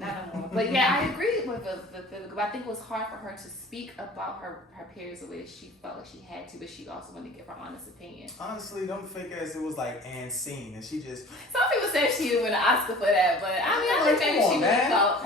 Not no more. But yeah, I agree with Vivica. But I think it was hard for her to speak about her peers the way she felt like she had to, but she also wanted to give her honest opinion. Honestly, don't think as it was like Unseen, and she just. Some people say she would win an Oscar for that, but I think maybe she would have felt.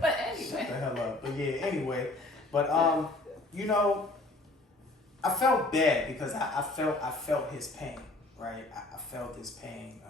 But anyway. Shut the hell up. But yeah, anyway. But I felt bad because I felt his pain, right? I felt his pain.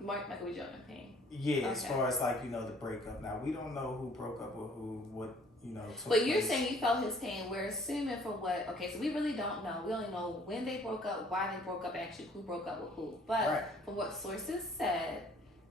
Michael B. Jordan pain. Yeah, as far as like, the breakup. Now, we don't know who broke up with who, what, took But you're place. saying you felt his pain. We're assuming from what, so we really don't know. We only know when they broke up, why they broke up, actually who broke up with who. But from what sources said,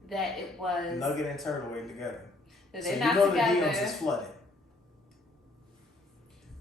that it was... Nugget and Turtle were together. That they're not together. The DMs is flooded.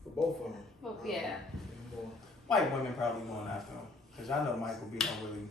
For both of them. Well, yeah. White women probably going after him. Because I know Michael B. don't really...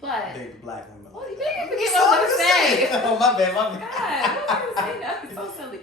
But date the black women. Well, you didn't forget what I was going to say. Oh, my bad. God, what was I going to say? That's so silly.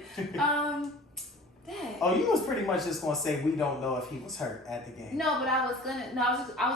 Dang. Oh, you was pretty much just gonna say we don't know if he was hurt at the game. No, but I was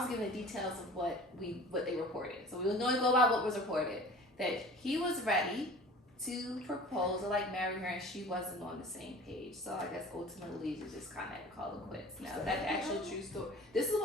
giving the details of what they reported. So we was going to go by what was reported. That he was ready to propose or like marry her, and she wasn't on the same page. So I guess ultimately you just kind of had to call it quits. Now that the actual true story. This is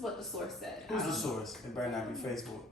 what the source said. Who's the source? It better not be Facebook.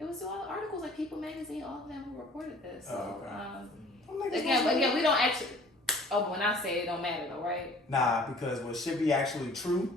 It was all the articles like People Magazine, all of them who reported this. So okay. again, we don't actually. Oh, but when I say it don't matter though, right? Nah, because what should be actually true.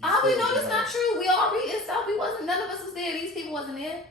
How we know that's not true? We all read it stuff. We wasn't. None of us was there. These people wasn't there.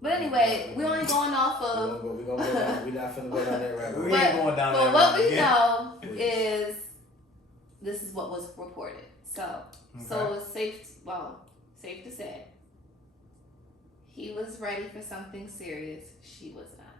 But anyway, we only going off of. We're not finna go down that rabbit hole. We ain't going down that But what we again. know is this is what was reported. So it's safe to say he was ready for something serious. She was not.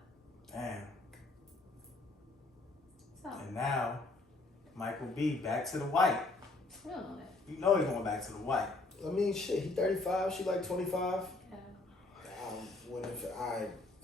Damn. So And now, Michael B. back to the white. we don't know that. You know he's going back to the white. I mean, shit, he 35, she like 25. Yeah.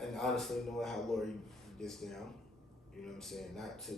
And honestly, knowing how Lori gets down, you know what I'm saying, not to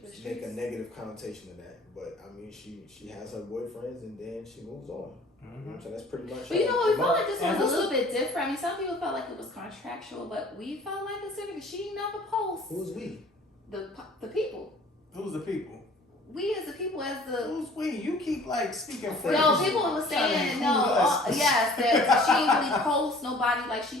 make a negative connotation of that, but I mean, she has her boyfriends and then she moves on. Mm-hmm. So that's pretty much. But you know what? We felt like this was a little bit different. I mean, some people felt like it was contractual, but we felt like it's different because she never posts. Who's we? The people. Who's the people? We as the people, as the. Who's we? You keep like speaking French. No, people were saying yes, that she didn't really post nobody like she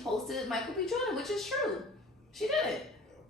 posted Michael B. Jordan, which is true. She didn't.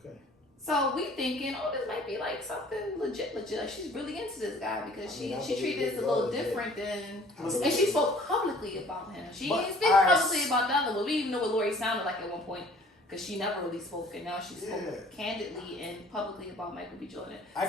Okay. So we thinking, this might be like something legit. Like she's really into this guy because she treated this a little different than, and she spoke publicly about him. She didn't speak publicly about the other one. We didn't even know what Lori sounded like at one point because she never really spoke, and now she spoke candidly and publicly about Michael B. Jordan. I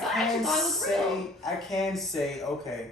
can say, okay,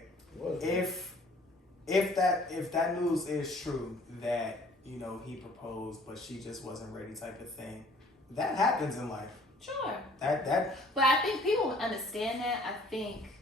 if that news is true that he proposed but she just wasn't ready type of thing, that happens in life. Sure. That. But I think people understand that. I think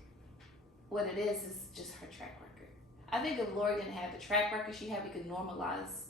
what it is just her track record. I think if Lori didn't have the track record she had, we could normalize.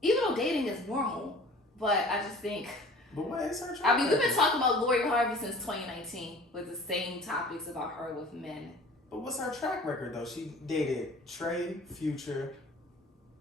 Even though dating is normal, but I just think. But what is her track I mean, record? we've been talking about Lori Harvey since 2019 with the same topics about her with men. But what's her track record though? She dated Trey, Future,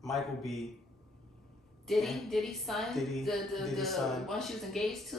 Michael B. Diddy's son, Diddy's son. one she was engaged to,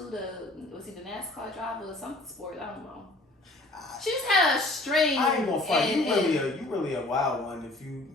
was he the NASCAR driver or some sport? I don't know. She just had a string. I ain't gonna fuck. You really a wild one if you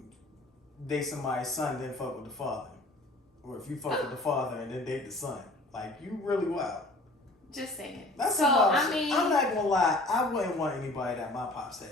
date somebody's son then fuck with the father, or if you fuck with the father and then date the son. Like you really wild. Just saying. That's so I mean, I'm not gonna lie. I wouldn't want anybody that my pops had.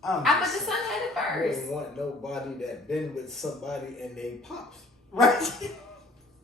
But the son had it I first. wouldn't want nobody that been with somebody and they pops. Right.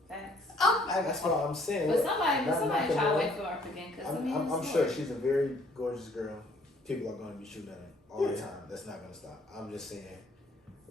Facts. That's what I'm saying. But somebody try to wait for her again because I'm sure she's a very gorgeous girl. People are going to be shooting at her all the time. That's not going to stop. I'm just saying,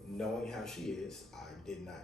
knowing how she is, I did not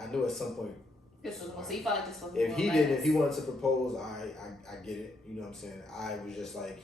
I knew at some point. So you felt like this was. If he wanted to propose, I get it. You know what I'm saying? I was just like,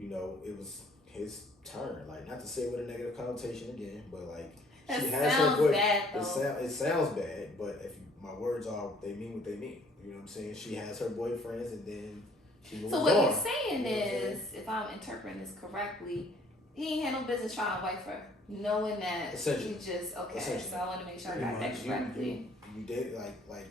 it was his turn. Like, not to say it with a negative connotation again, but like. She has her boy. Bad, it sounds bad, but if my words are, they mean what they mean. You know what I'm saying? She has her boyfriends, and then she moves on. So what you're saying is, if I'm interpreting this correctly, he ain't had no business trying to wife her, knowing that he just okay. So I want to make sure I got that correctly. You did like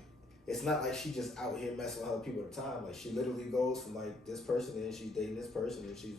it's not like she just out here messing with other people at the time. Like she literally goes from like this person, and she's dating this person, and she's.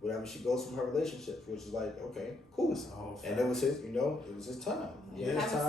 Whatever she goes from her relationships, which is like, okay, cool. And it was his, it was his time. Yeah, his time.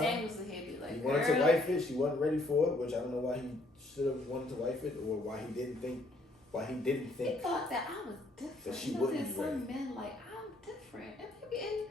Like, he wanted to wife it. She wasn't ready for it, which I don't know why he should have wanted to wife it, or why he didn't think. He thought that I was different. That she wouldn't be some men like I'm different, and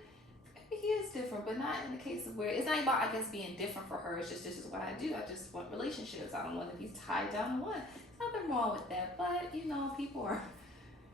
maybe he is different, but not in the case of where it's not about being different for her. It's just this is what I do. I just want relationships. I don't want to be tied down to one. There's nothing wrong with that, but people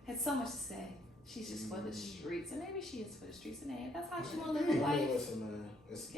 had so much to say. She's just for the streets, and maybe she is for the streets, and that's how she want to live her life. Listen, man, it's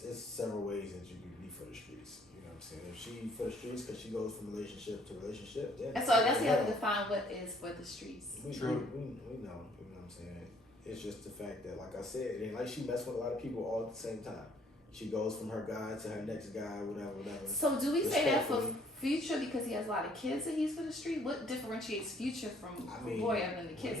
several ways that you can be for the streets. You know what I'm saying? If she for the streets because she goes from relationship to relationship, then. And so I guess you have to define what is for the streets. We know. You know what I'm saying? It's just the fact that, like I said, it ain't like she messed with a lot of people all at the same time. She goes from her guy to her next guy, whatever. So do we say that for Future because he has a lot of kids that he's for the street? What differentiates Future from Boy other than the kids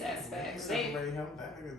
aspect? That nigga's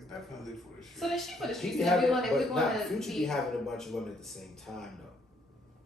definitely for the street. So then she for the street. Future be having a bunch of women at the same time though.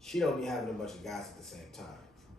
She don't be having a bunch of guys at the same time.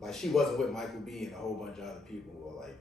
Like she wasn't with Michael B and a whole bunch of other people, or like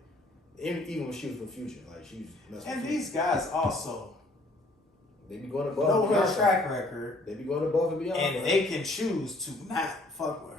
even when she was with Future, like she was messing And with these guys also they be going above. know and her beyond. track record, They be going above and beyond. and they can choose to not fuck with her.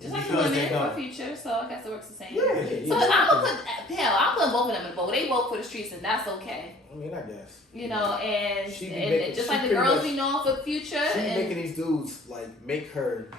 Just like Because women they for don't. Future, so I guess it works the same. Yeah. So I'm gonna put both of them in the boat. They vote for the streets, and that's okay. I mean, I guess. You know, and She be and making- just she like the pretty girls much- be known for Future, She and making these dudes like make her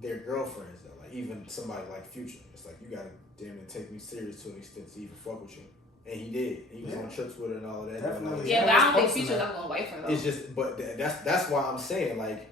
their girlfriends though. Like even somebody like Future, it's like you gotta damn near take me serious to an extent to even fuck with you. And he did. He was on trips with her and all of that. Definitely. yeah, but I don't think posting Future's that. not gonna wife her though. It's just, but that's why I'm saying like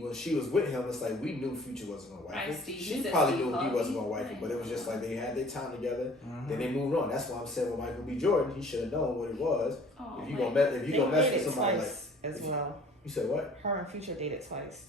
when she was with him, it's like we knew Future wasn't gonna wife Right, her. Steve, She you said probably Steve knew he Harvey. wasn't gonna wife her, Right. but it was just like they had their time together. Mhm. Then they moved on. That's why I'm saying with Michael B. Jordan, he should have known what it was. Oh, If you man. gonna mess, if you They gonna mess with dated somebody twice as well. you said what? Her and Future dated twice.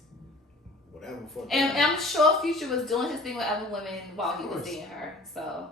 Whatever. Fuck And that. I'm sure Future was doing his thing with other women while he Of was course. dating her. So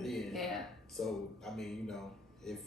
Yeah. yeah. So I mean, you know, if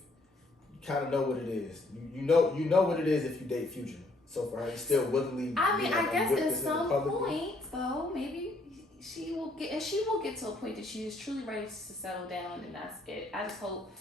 you kind of know what it is, you know what it is if you date Future. So for her, you still willingly. I mean, be I like, guess with at this nigga some publicly. point, though, maybe she will get to a point that she is truly ready to settle down, and that's it. I just hope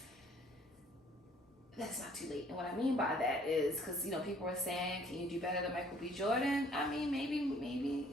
that's not too late. And what I mean by that is because people are saying, "Can you do better than Michael B. Jordan?" I mean, maybe.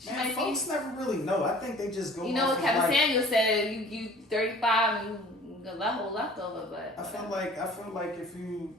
She Man, might folks be. never really know. I think they just go. You know off what of, Kevin like, Samuels said? You 35 and you got a whole leftover, but I feel like if you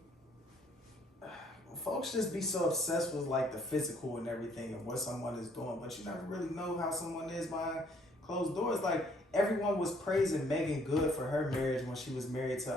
folks just be so obsessed with like the physical and everything and what someone is doing, but you never really know how someone is behind closed doors. Like everyone was praising Megan Good for her marriage when she was married to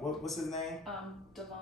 what's his name? Devon.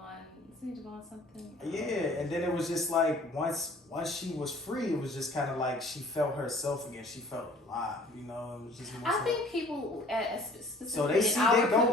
Isn't he Devon something? Yeah, and then it was just like once she was free, it was just kind of like she felt herself again. She felt alive, It was just. I think people, specifically So they see in our they go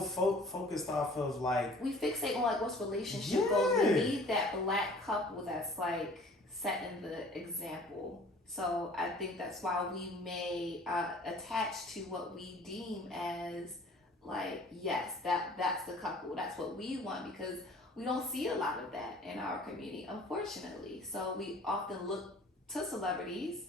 community, focused off of like we fixate on like what's relationship goals. We need that black couple that's like setting the example. So I think that's why we may attach to what we deem as like, yes, that's the couple. That's what we want because we don't see a lot of that in our community, unfortunately. So we often look to celebrities,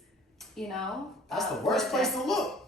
that's the worst place to look.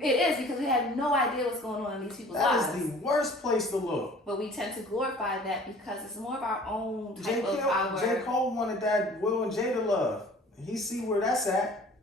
It is because we have no idea what's going on in these people's lives. That is the worst place to look. But we tend to glorify that because it's more of our own type of our. J. Cole wanted that Will and Jada love. He see where that's at.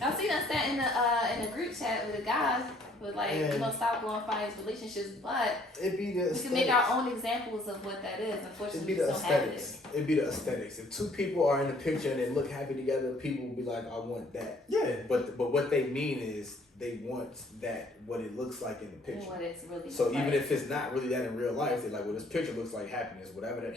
I've seen us that in a group chat with a guy with like And- we're gonna stop glorifying his relationships, but It'd be the we can make our own examples of what that is. Unfortunately, It'd be we the just don't have aesthetics. it. It'd be the aesthetics. If two people are in the picture and they look happy together, people will be like, "I want that." Yeah. But what they mean is they want that what it looks like in the picture. What it's really So like. even if it's not really that in real life, they're like, "Well, this picture looks like happiness. Whatever that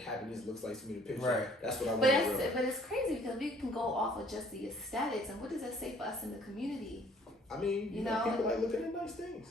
happiness looks like to me in the picture, Right. that's what I want." But in real life. it's crazy because we can go off of just the aesthetics, and what does that say for us in the community? I mean, you know, people like looking at nice things.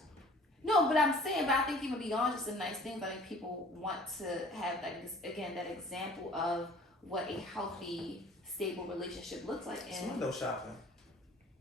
No, but I'm saying, but I think even beyond just the nice things, I think people want to have like this, again, that example of what a healthy, stable relationship looks like, It's and window shopping.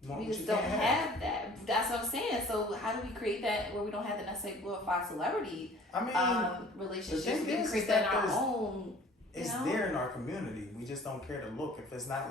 You want we what just you don't can't have that. That's what I'm saying. So how do we create that where we don't have the necessary glorified celebrity I mean, relationships? the thing We can is create that that in our there's- own. it's there in our community. We just don't care to look if it's not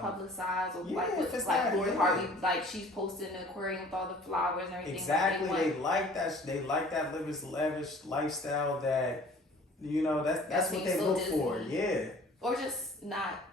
Publicized or yeah, like if with it's like not- Lori yeah. Harvey, like she's posted in the aquarium with all the flowers and everything. exactly. They They like that. They like that lavish lifestyle. That that's what seems they so look for. Disney. Yeah. or just not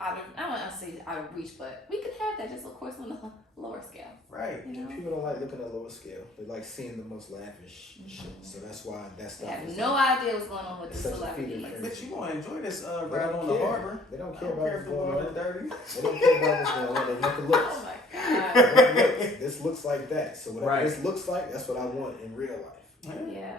out of, I don't want to say out of reach, but we could have that just of course on a lower scale. Right. You know, People don't like looking at lower scale. They like seeing the most lavish shit. So that's why that they stuff. have is no like, idea what's going on with It's the such a celebrity. feeling. Like, bitch, you gonna enjoy this They ride don't on the care. harbor. They don't I care don't about care what's if the going water on. dirty. They don't care about what's going on. They want the looks. Oh my They god. want the looks. This looks like that. So whatever Right. this looks like, that's what I want in real life. Yeah,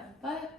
but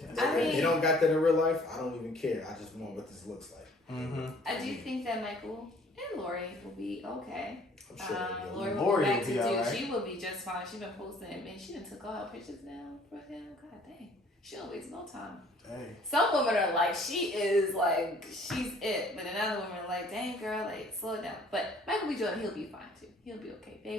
If I mean- you don't got that in real life, I don't even care. I just want what this looks like. Mm-hmm. I do think that Michael and Lori will be okay. I'm sure. they'll Lori be will Lori go back will to be do. alright. She will be just fine. She's been posting. I mean, she done took all her pictures down for him. God dang, she don't waste no time. Hey. Some women are like, she's it, but then other women are like, dang girl, like slow it down. But Michael B. Jordan, he'll be fine too. He'll be okay. They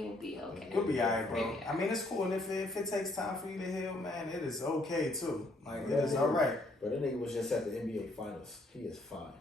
will be okay. You'll be alright, bro. Maybe. I mean, it's cool, and if it takes time for you to heal, man, it is okay too. Like Yeah, it is yeah. all right. But that nigga was just at the NBA Finals. He is fine.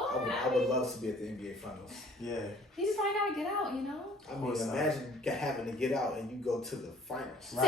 Oh, I would love to be at the NBA Finals. Yeah. He just probably gotta get out, you know. I mean, imagine having to get out and you go to the finals. Right.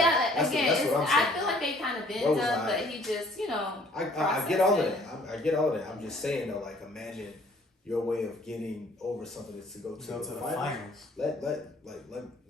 See, that's what I'm saying. I feel like they kind of bent up, but he just, you know. I get all of that. I get all of that. I'm just saying though, like imagine your way of getting over something is to go to the finals. Let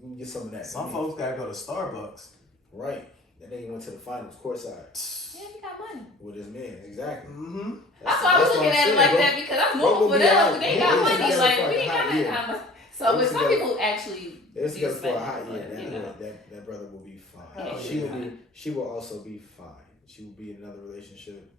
me get some of that. Some folks gotta go to Starbucks. Right. And then he went to the finals courtside. Yeah, he got money. With his man, exactly. Mm-hmm. That's why I was looking at it like that, because I'm moving for them. They got money. Like, we ain't got that kind of. So, but some people actually. They're together for a hot year. That brother will be fine. Yeah. She will also be fine. She will be in another relationship.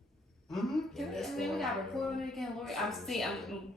Mm-hmm. We got to report on it again, Lori. I'm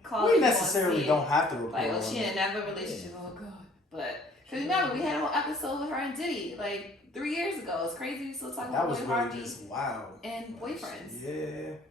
calling. We necessarily don't have to report. Like, oh, she in another relationship. Oh God. But because remember, we had a whole episode with her and Diddy, like 3 years ago. It's crazy. We still talking about Lloyd Harvey just wild and boyfriends.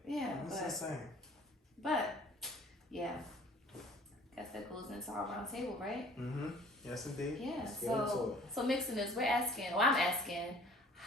Yeah. That's insane. But yeah, guess that goes into our round table, right? Mm-hmm. Yes, indeed. Yeah. So mixing this, I'm asking,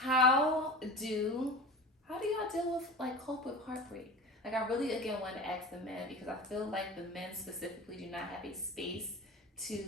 how do y'all deal with, like, cope with heartbreak? Like, I really, again, want to ask the men, because I feel like the men specifically do not have a space to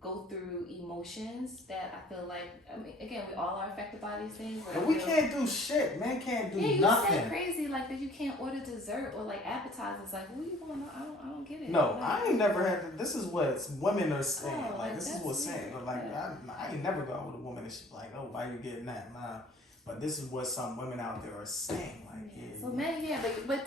go through emotions that I feel like, I mean, again, we all are affected by these things. And we can't do shit. Men can't do nothing. Yeah, you say crazy, like, that you can't order dessert or, like, appetizers. Like, what are you going on? I don't get it. No, like, I ain't never had to, this is what women are saying. Oh, like, this is what's saying. Like, yeah. I ain't never go out with a woman and she's like, oh, why you getting that? Nah. But this is what some women out there are saying. Like, So men, but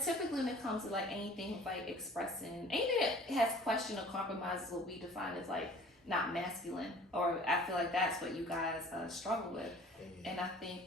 typically when it comes to, like, anything like expressing, anything that has question or compromises will be defined as, like, not masculine, or I feel like that's what you guys struggle with. And I think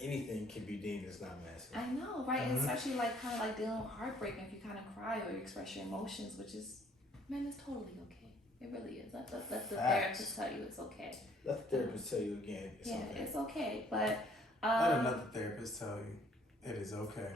anything can be deemed as not masculine. I know, right? Mm-hmm. And especially like kind of like dealing with heartbreak, and if you kind of cry or you express your emotions, which is, man, it's totally okay. It really is. Let the therapist tell you it's okay. Let the therapist tell you again. It's okay. But let another therapist tell you it is okay.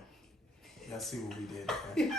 Y'all see what we did. Okay?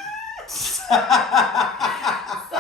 So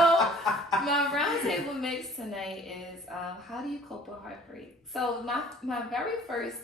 my roundtable mix tonight is how do you cope with heartbreak? So my very first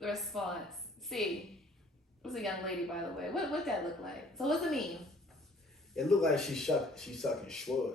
response. See, it was a young lady, by the way. What that look like? So what's it mean? It looked like she's sucking schwood.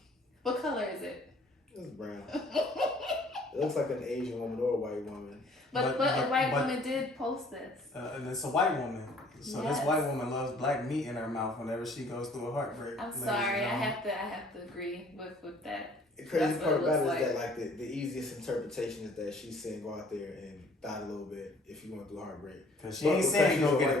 What color is it? It's brown. It looks like an Asian woman or a white woman. But a white woman did post this. And it's a white woman. So This white woman loves black meat in her mouth whenever she goes through a heartbreak. I'm sorry, I have to agree with that. The crazy part about it is that, like, the easiest interpretation is that she's saying go out there and die a little bit if you went through heartbreak. Because she ain't saying go get a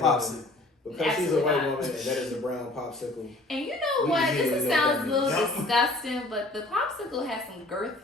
popsicle. Because she's a white woman and that is a brown popsicle. And you know what? This sounds a little disgusting, but the popsicle has some girth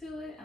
to it.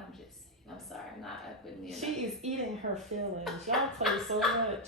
I'm sorry, I'm not up with me. She is eating her feelings. Y'all play so much.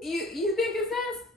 You think it's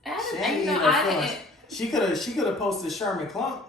that? She ain't eating her feelings. She could have posted Sherman Klump.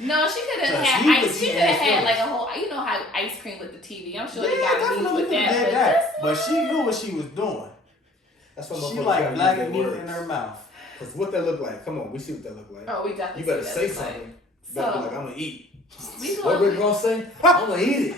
No, she could have had ice. She could have had like a whole, you know how ice cream with the TV. I'm sure they got meat with that. But she knew what she was doing. That's what she like black meat in her mouth. Cause what that look like? Come on, we see what that look like. Oh, we definitely. You better say something. You better be like, I'm gonna eat. What we're gonna say? I'm gonna eat it.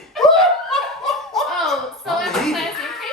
Oh, so in case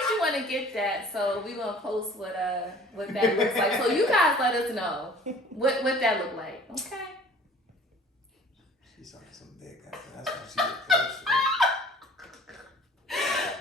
you want to get that, so we gonna post what that looks like. So you guys let us know what that look like, okay? She's talking some dick after. That's why she did that shit.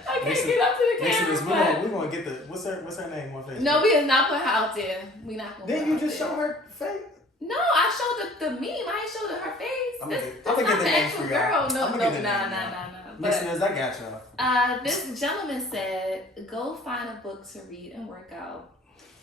I can't get up to the camera. We're gonna get the what's her name on Facebook? No, we is not put her out there. We not gonna. Then you just show her face. No, I showed the meme. I ain't showed her face. I'm gonna get the actual girl. No, nah. Listeners, I got y'all. This gentleman said, go find a book to read and work out.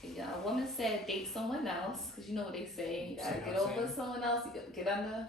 A woman said, date someone else, because you know what they say. You gotta get over someone else. You gotta get under.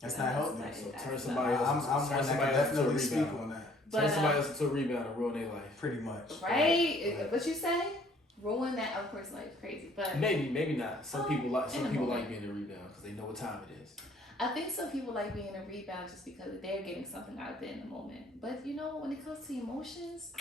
That's not healthy. So turn somebody else. I'm definitely speak on that. Turn somebody else into a rebound and ruin their life. Pretty much. Right? What you say? Ruin that other person's life is crazy, but maybe not. Some people like being a rebound because they know what time it is. I think some people like being a rebound just because they're getting something out of it in the moment. But you know, when it comes to emotions,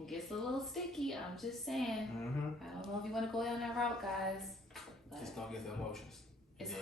it gets a little sticky. I'm just saying. Mm-hmm. I don't know if you want to go down that route, guys. Just don't get the emotions. It's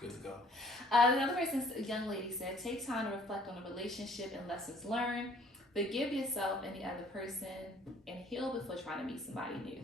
good to go. Another person, a young lady, said, take time to reflect on the relationship and lessons learned. Forgive yourself and the other person and heal before trying to meet somebody new.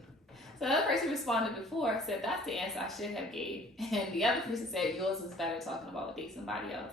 So the other person responded before, said that's the answer I should have gave. And the other person said yours was better, talking about dating somebody else.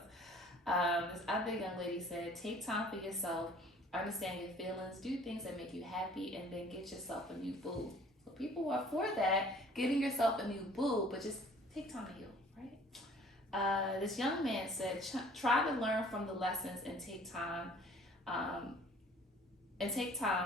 This other young lady said, take time for yourself, understand your feelings, do things that make you happy, and then get yourself a new boo. So people are for that, getting yourself a new boo, but just take time to heal, right? This young man said, try to learn from the lessons and take time.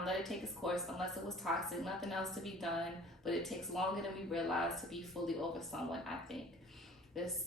Let it take its course, unless it was toxic, nothing else to be done, but it takes longer than we realize to be fully over someone, I think. This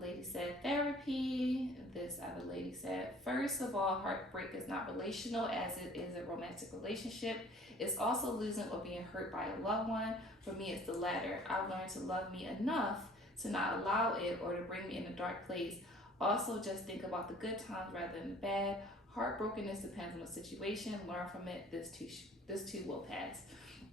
lady said therapy. This other lady said, first of all, heartbreak is not relational as it is a romantic relationship. It's also losing or being hurt by a loved one. For me, it's the latter. I've learned to love me enough to not allow it or to bring me in a dark place. Also, just think about the good times rather than the bad. Heartbrokenness depends on the situation. Learn from it. This too will pass.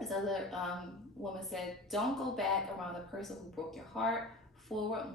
This other woman said, don't go back around the person who broke your heart. Forward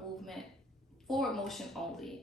motion only.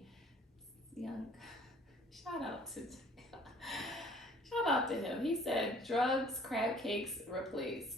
Young, shout out to him. He said, drugs, crab cakes, replace.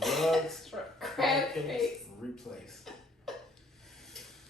Drugs, crab cakes, replace.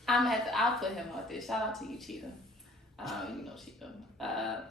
I'll put him out there. Shout out to you, Cheetah. You know Cheetah.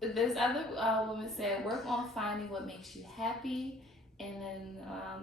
This other woman said, work on finding what makes you happy. And then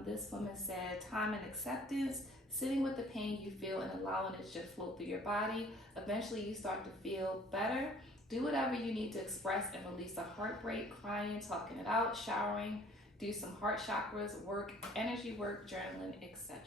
this woman said, time and acceptance, sitting with the pain you feel and allowing it to just flow through your body. Eventually you start to feel better. Do whatever you need to express and release the heartbreak, crying, talking it out, showering, do some heart chakras, work, energy work, journaling, etc.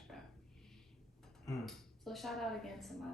So shout out again to my...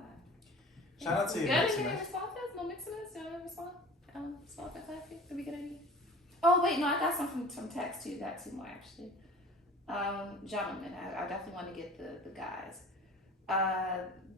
Shout out to you. Good again, responses? No mixiness? Did I respond? Respond to clapping? Did we get any? Oh, wait, no, I got some from text too. Got two more, actually. Gentlemen, I definitely want to get the guys.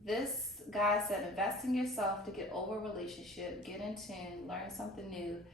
This guy said, invest in yourself to get over a relationship, get in tune, learn something new,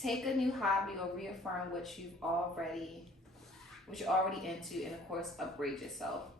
take a new hobby or reaffirm what you're already into, and of course, upgrade yourself.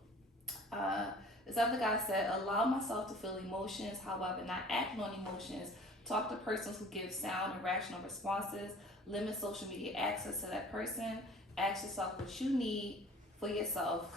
This other guy said, allow myself to feel emotions, however, not acting on emotions. Talk to persons who give sound and rational responses. Limit social media access to that person. Ask yourself what you need for yourself.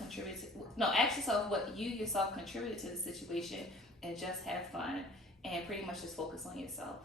Ask yourself what you yourself contributed to the situation, and just have fun and pretty much just focus on yourself.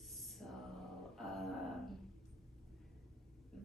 So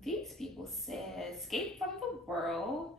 these people said, escape from the world.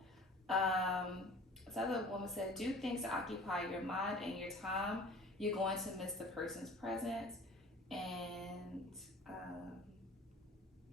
This other woman said, do things to occupy your mind and your time. You're going to miss the person's presence. And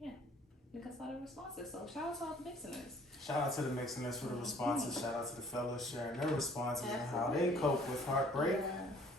I think that's a lot of responses. So shout out to all the mixiners. Shout out to the mixiners for the responses. Shout out to the fellas sharing their responses and how they cope with heartbreak.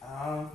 Yeah.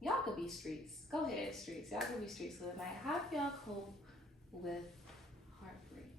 Y'all could be streets. Go ahead, streets. Y'all could be streets for the night. How do y'all cope with heartbreak?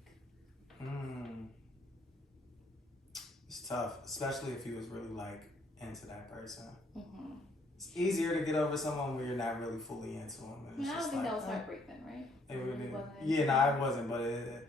It's tough, especially if you was really like into that person. Mm-hmm. It's easier to get over someone where you're not really fully into them. I don't think that was heartbreak then, right? It wasn't, but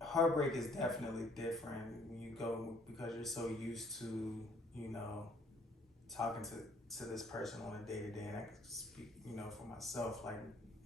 heartbreak is definitely different when you go, because you're so used to, talking to this person on a day-to-day, and I can speak, for myself, like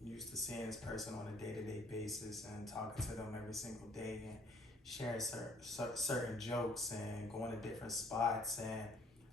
used to seeing this person on a day-to-day basis and talking to them every single day and sharing certain jokes and going to different spots, and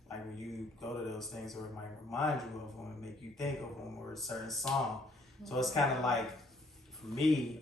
like when you go to those things where it might remind you of them and make you think of them or a certain song. Mm-hmm. So it's kind of like, for me,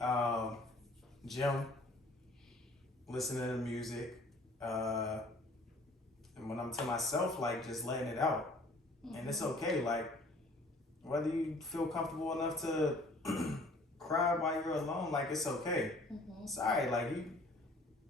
gym, listening to music, and when I'm to myself, like just letting it out. Mm-hmm. And it's okay, like whether you feel comfortable enough to cry while you're alone, like it's okay. Mm-hmm. It's alright, like you,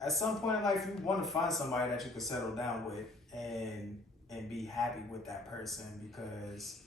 at some point in life, you want to find somebody that you can settle down with and be happy with that person, because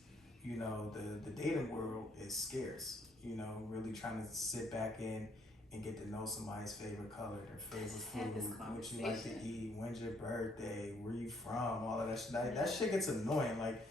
the dating world is scarce. Really trying to sit back in and get to know somebody's favorite color, their favorite food, what you like to eat, when's your birthday, where you from, all of that shit. That shit gets annoying. Like,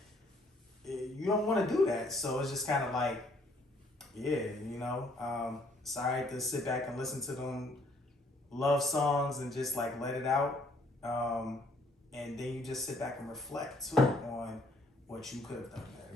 you don't want to do that. So it's just kind of like, it's alright to sit back and listen to them love songs and just like let it out. And then you just sit back and reflect too on what you could have done better.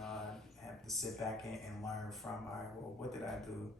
I have to sit back and learn from, all right, well, what did I do?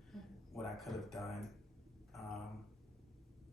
What I could have done,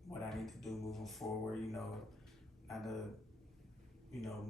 what I need to do moving forward, not to,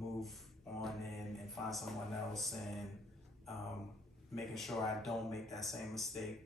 move on and find someone else, and making sure I don't make that same mistake,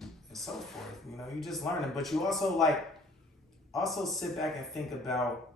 and so forth. You just learning, but you also sit back and think about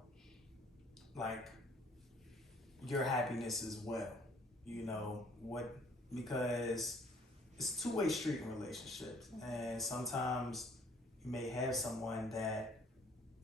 like your happiness as well. Because it's a two-way street in relationships, and sometimes you may have someone that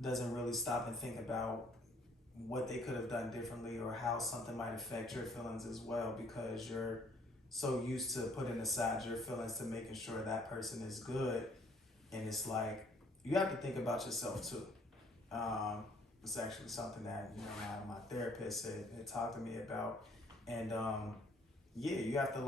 doesn't really stop and think about what they could have done differently or how something might affect your feelings as well, because you're so used to putting aside your feelings to making sure that person is good. And it's like, you have to think about yourself too. It's actually something that, my therapist had talked to me about. And you have to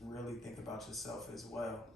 really think about yourself as well.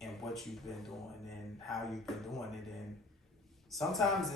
And what you've been doing and how you've been doing it. And sometimes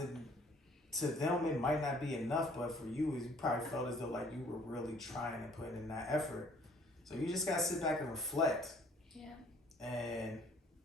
to them it might not be enough, but for you probably felt as though you were really trying and putting in that effort. So you just gotta sit back and reflect. Yeah. And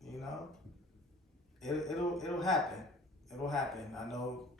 it'll happen. It'll happen. I know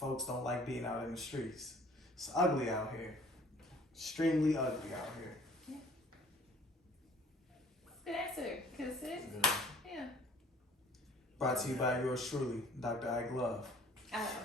folks don't like being out in the streets. It's ugly out here. Extremely ugly out here. Yeah. Good answer. Yeah. Brought to you by yours truly, Dr. I Glove.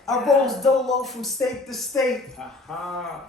I rose dolo from state to state.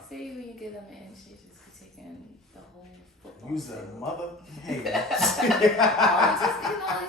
See, when you get them in, she just be taking the whole football. You's a mother hater. Just, they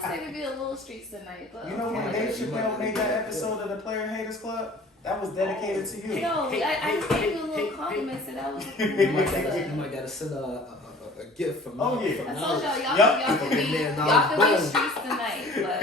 said it'd be a little streets tonight. But When Dave Chappelle made that episode of the Player Haters Club, that was dedicated to you. No, I gave you a little compliment, so that was You might gotta send a gift from Oh, yeah. I told y'all Yep. could be streets tonight, but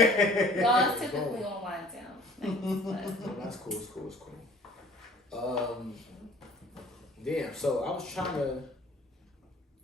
y'all typically on wind down. That's cool. It's cool. Damn. So I was trying to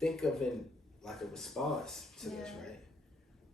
think of a response to this, right?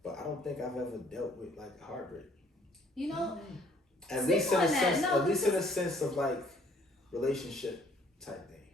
But I don't think I've ever dealt with heartbreak. At least in a sense of relationship type thing.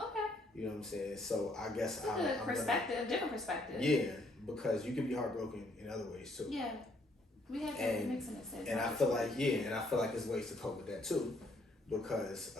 Okay. You know what I'm saying? So I guess different perspective. Yeah, because you can be heartbroken in other ways too. Yeah. We have to make some sense. And I feel like there's ways to cope with that too. Because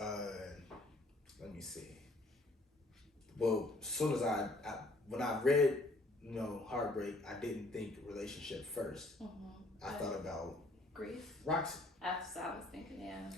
let me see. Well, as soon as when I read, heartbreak, I didn't think relationship first. Mm-hmm. I thought about grief. Roxy. That's what I was thinking, yeah.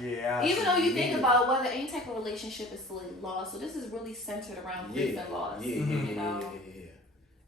Yeah. Even though you think about whether any type of relationship is fully lost, so this is really centered around grief and loss. Yeah.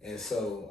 And so,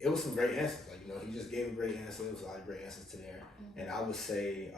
it was some great answers. He just gave a great answer. There was a lot of great answers to there. Mm-hmm. And I would say,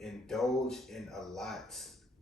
indulge in a lot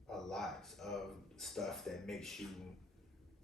of stuff that makes you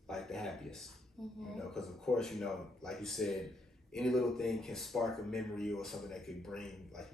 the happiest. Mm-hmm. Because of course, like you said, any little thing can spark a memory or something that could bring that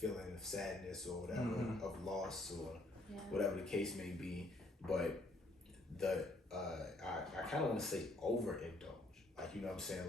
feeling of sadness or whatever, of loss or whatever the case may be. But I kind of want to say overindulge. You know what I'm saying?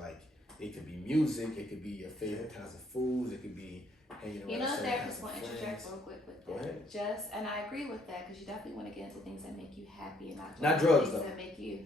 It could be music, it could be your favorite kinds of foods, it could be hanging around. Therapist want to interject real quick with that. Go ahead. And I agree with that, because you definitely want to get into things that make you happy and not drugs things though. that make you.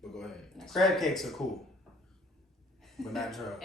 But go ahead. Crab cakes are cool, but not drugs.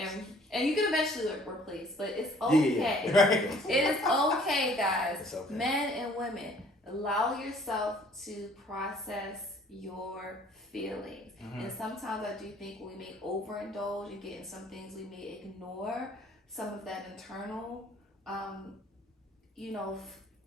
and you can eventually replace, but it's okay. Yeah. It is okay, guys. It's okay. Men and women, allow yourself to process your feelings. And sometimes I do think we may overindulge and get in some things, we may ignore some of that internal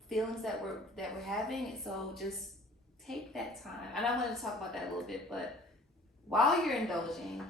feelings that we're having. And so just take that time. And I want to talk about that a little bit, but while you're indulging,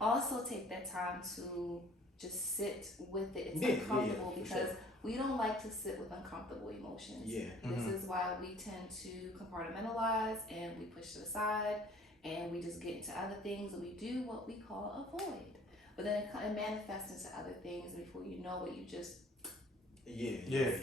also take that time to just sit with it. It's uncomfortable because we don't like to sit with uncomfortable emotions. Yeah. This is why we tend to compartmentalize and we push it aside and we just get into other things and we do what we call avoid. But then it manifests into other things, and before you know it, you just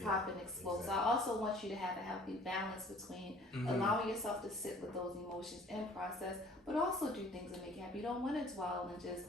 pop and explode. Exactly. So I also want you to have a healthy balance between allowing yourself to sit with those emotions and process, but also do things that make you happy. You don't want to dwell and just,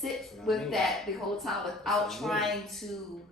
sit with that the whole time without trying to,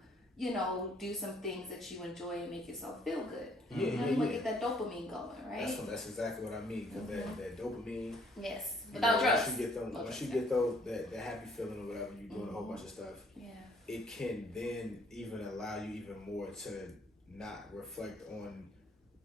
do some things that you enjoy and make yourself feel good. Get that dopamine going, right? That's exactly what I mean. Because that dopamine. Yes, without drugs. Once you get those that happy feeling or whatever, you're doing a whole bunch of stuff. Yeah. It can then even allow you even more to not reflect on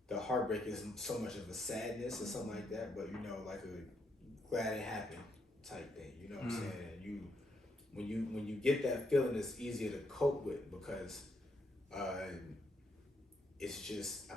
the heartbreak is so much of a sadness or something like that, but like a glad it happened type thing. You know what I'm saying? And when you get that feeling, it's easier to cope with because it's just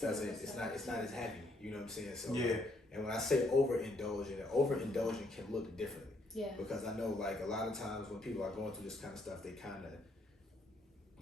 doesn't it's not as heavy. You know what I'm saying? So and when I say overindulging can look differently. Yeah. Because I know like a lot of times when people are going through this kind of stuff, they kind of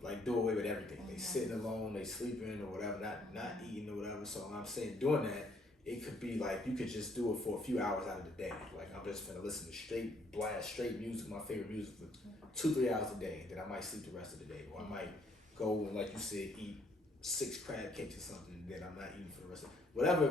like do away with everything. They sitting alone, they sleeping or whatever, not eating or whatever. So I'm saying doing that, it could be like you could just do it for a few hours out of the day. Like I'm just gonna listen to straight music, my favorite music for 2-3 hours a day. Then I might sleep the rest of the day, or I might go and like you said, eat 6 crab cakes or something. Then I'm not eating for the rest of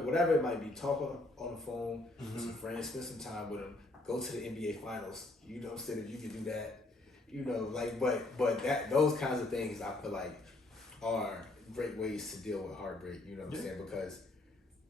whatever it might be. Talk on the phone with some friends, spend some time with them. Go to the NBA finals. You know what I'm saying? If you can do that, but that those kinds of things I feel like are great ways to deal with heartbreak. You know what I'm saying? Because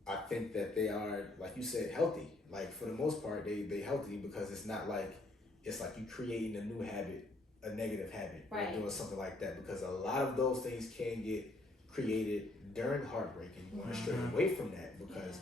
I think that they are, like you said, healthy. Like for the most part, they healthy because it's not like it's like you creating a new habit, a negative habit, or doing something like that. Because a lot of those things can get created during heartbreak, and you want to stray away from that because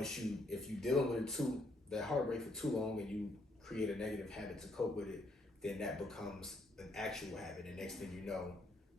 if you're dealing with that heartbreak for too long, and you create a negative habit to cope with it, then that becomes an actual habit. And next thing you know,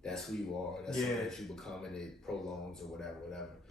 that's who you are. That's something that you become, and it prolongs or whatever.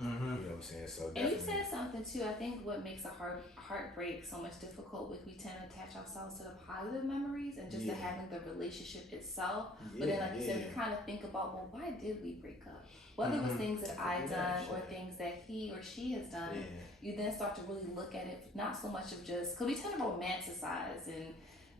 You know what I'm saying? So and you said something too. I think what makes a heartbreak so much difficult is we tend to attach ourselves to the positive memories and just to having the relationship itself. But then, like you said, we kind of think about, well, why did we break up? Whether it was things that I done or things that he or she has done, you then start to really look at it, not so much of just, because we tend to romanticize and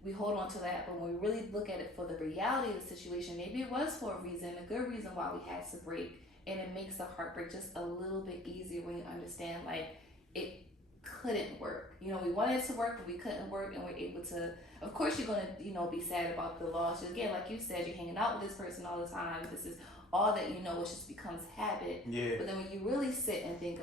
we hold on to that, but when we really look at it for the reality of the situation, maybe it was for a reason, a good reason why we had to break, and it makes the heartbreak just a little bit easier when you understand like it couldn't work. We wanted it to work, but we couldn't work, and we're able to. Of course, you're gonna, be sad about the loss. Again, like you said, you're hanging out with this person all the time. This is all that you know, which just becomes habit. Yeah. But then when you really sit and think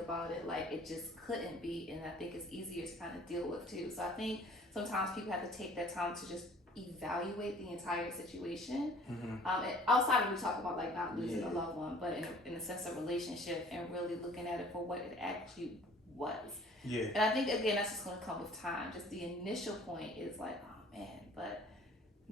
about it, like it just couldn't be, and I think it's easier to kind of deal with too. So I think sometimes people have to take that time to just evaluate the entire situation. And outside of we talk about like not losing a loved one, but in a sense of relationship and really looking at it for what it actually was. Yeah. And I think again that's just gonna come with time. Just the initial point is like, oh man, but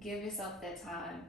give yourself that time.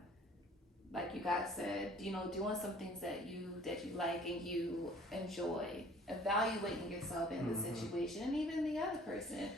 Like you guys said, doing some things that you like and you enjoy, evaluating yourself in the situation and even the other person.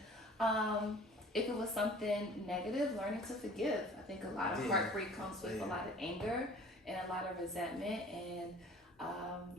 If it was something negative, learning to forgive. I think a lot of heartbreak comes with a lot of anger and a lot of resentment, and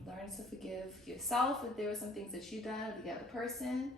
learning to forgive yourself if there were some things that you done with the other person.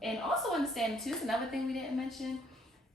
And also understanding too, another thing we didn't mention,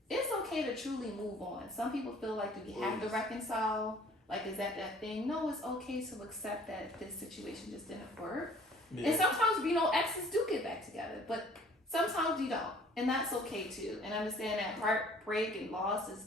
it's okay to truly move on. Some people feel like, do we have to reconcile? Like, is that thing? No, it's okay to accept that this situation just didn't work. Yeah. And sometimes, exes do get back together, but sometimes you don't. And that's okay too. And understand that heartbreak and loss is,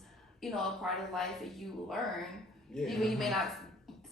a part of life that you learn. Yeah. You may not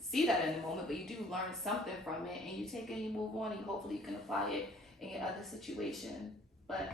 see that in the moment, but you do learn something from it, and you take it and you move on, and hopefully you can apply it in your other situation. But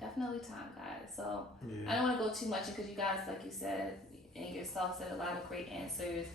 definitely time, guys. So I don't want to go too much because you guys, like you said, and yourself said a lot of great answers,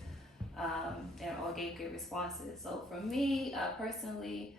and all gave good responses. So for me, personally,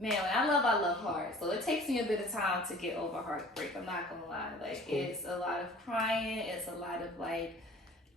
man, when I love hard. So it takes me a bit of time to get over heartbreak. I'm not gonna lie. Like it's a lot of crying. It's a lot of like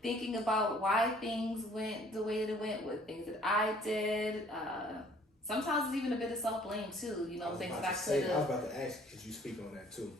thinking about why things went the way that it went with things that I did. Sometimes it's even a bit of self-blame too, things that I could have. I was about to ask, could you speak on that too?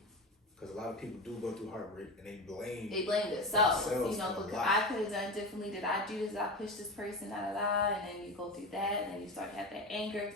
Because a lot of people do go through heartbreak and they blame themselves, because I could have done differently. Did I do this? Did I push this person? And then you go through that, and then you start to have that anger.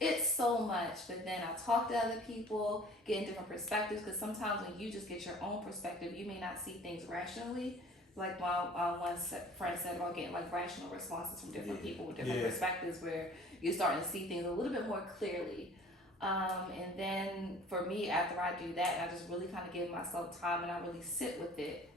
It's so much. But then I talk to other people, getting different perspectives, because sometimes when you just get your own perspective, you may not see things rationally. Like my one friend said about getting like rational responses from different people with different perspectives, where you're starting to see things a little bit more clearly. And then for me, after I do that, I just really kind of give myself time and I really sit with it.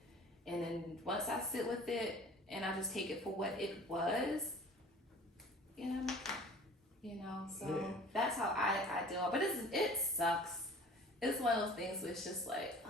And then once I sit with it and I just take it for what it was, So that's how I deal. But it sucks. It's one of those things where it's just like,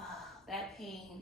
that pain.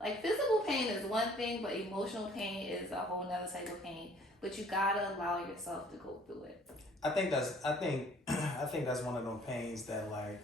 Like physical pain is one thing, but emotional pain is a whole nother type of pain. But you gotta allow yourself to go through it. I think that's one of those pains that like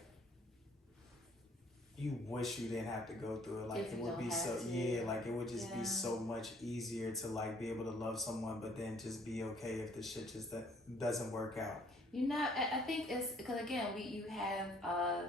you wish you didn't have to go through it. Like If it you would don't be have so to. like it would just be so much easier to like be able to love someone, but then just be okay if the shit just doesn't work out. I think it's because again you have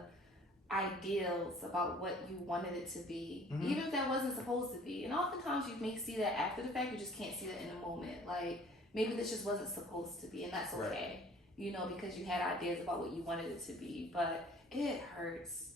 ideals about what you wanted it to be, even if that wasn't supposed to be. And oftentimes you may see that after the fact, you just can't see that in the moment. Like maybe this just wasn't supposed to be, and that's okay. Right. You know, because you had ideas about what you wanted it to be, but it hurts.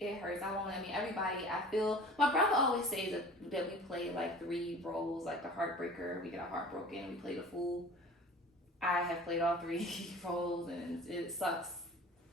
It hurts. Everybody, I feel, my brother always says that we play like 3 roles, like the heartbreaker, we get our heart broken, we play the fool. I have played all 3 roles and it sucks.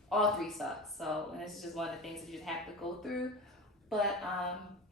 All 3 sucks. So, and it's just one of the things that you just have to go through. But,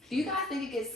do you guys think it gets,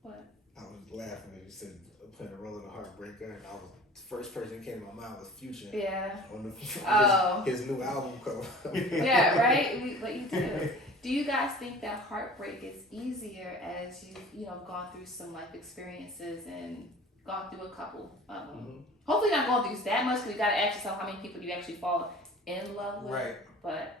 what? I was laughing when you said playing a role in a heartbreaker, and the first person that came to my mind was Future. Yeah. On his new album cover. Yeah, right? But you do. Do you guys think that heartbreak is easier as you've gone through some life experiences and gone through a couple of them? Hopefully not going through that much, because you got to ask yourself how many people do you actually fall in love with. Right. But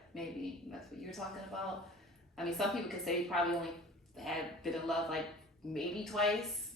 maybe that's what you're talking about. I mean, some people could say you probably only had been in love like maybe twice,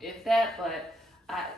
if that. But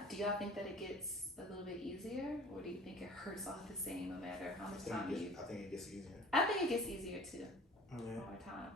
do y'all think that it gets a little bit easier, or do you think it hurts all the same no matter how much time you? I think it gets easier. I think it gets easier too. Over time.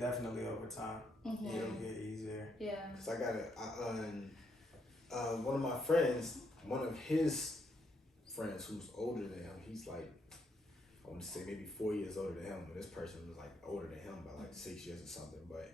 Definitely over time. It'll get easier. Yeah. Cause I got one of my friends, one of his friends who's older than him. He's like, I want to say maybe 4 years older than him, but this person was like older than him by like 6 years or something. But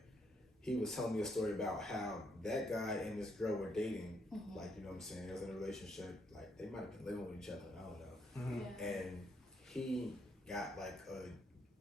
he was telling me a story about how that guy and this girl were dating, like, you know what I'm saying, they was in a relationship, like they might have been living with each other, I don't know. And he got like a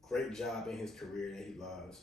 great job in his career that he loves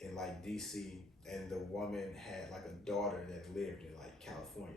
in like DC, and the woman had like a daughter that lived in like California,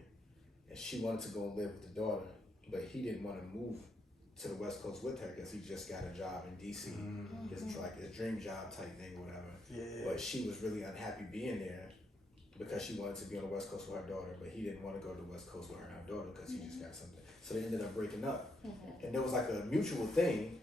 and she wanted to go and live with the daughter, but he didn't want to move to the West Coast with her because he just got a job in DC. It's like his dream job type thing, whatever. But she was really unhappy being there because she wanted to be on the West Coast with her daughter, but he didn't want to go to the West Coast with her and her daughter because he just got something. So they ended up breaking up. And there was like a mutual thing,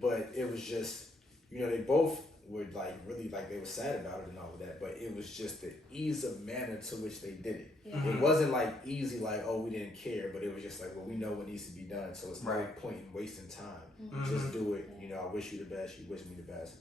but it was just, they both were like really like they were sad about it and all of that, but it was just the ease of manner to which they did it. It wasn't like easy, like, oh, we didn't care, but it was just like, well, we know what needs to be done, so it's no point in wasting time. Just do it. I wish you the best, you wish me the best.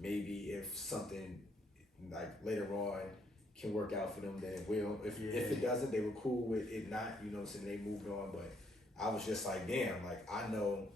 Maybe if something like later on can work out for them, then it will. If it doesn't, they were cool with it not, so they moved on. But I was just like, damn, like I know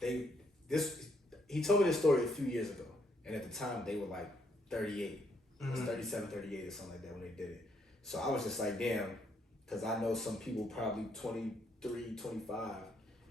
he told me this story a few years ago, and at the time they were like 38. It was 37, 38 or something like that when they did it. So I was just like, damn, because I know some people probably 23, 25,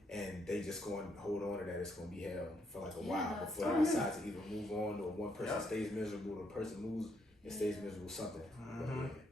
and they just going to hold on to that. It's going to be hell for like a while before they decide to either move on, or one person stays miserable, or the person moves and stays miserable, something.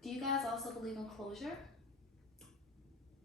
Do you guys also believe in closure?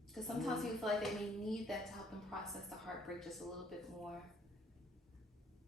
Because sometimes people feel like they may need that to help them process the heartbreak just a little bit more.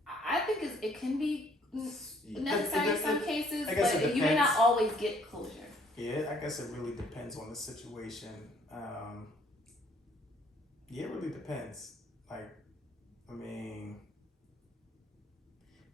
I think it can be necessary in some cases, but you may not always get closure. Yeah, I guess it really depends on the situation. It really depends. Like, I mean,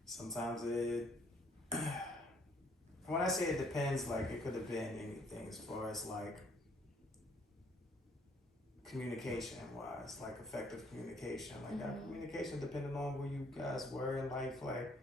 sometimes when I say it depends, like it could have been anything as far as like communication wise, like effective communication. Like that communication depending on where you guys were in life, like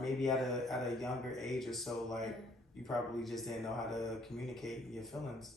maybe at a younger age or so, like you probably just didn't know how to communicate your feelings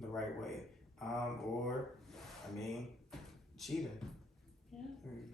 the right way. Or cheating.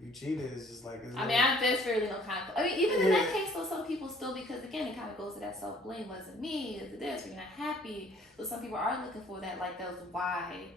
You cheated is just like there's really no kind of even in that case though, some people still, because again it kind of goes to that self-blame, wasn't me, is it this, you're not happy. So some people are looking for that, like that was why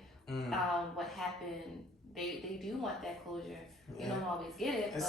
what happened. They do want that closure. You don't always get it.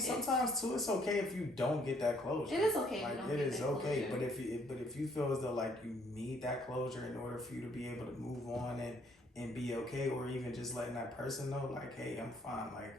Sometimes too, it's okay if you don't get that closure. It is okay. Like it is okay, but if you feel as though like you need that closure in order for you to be able to move on and be okay, or even just letting that person know, like, hey, I'm fine, like,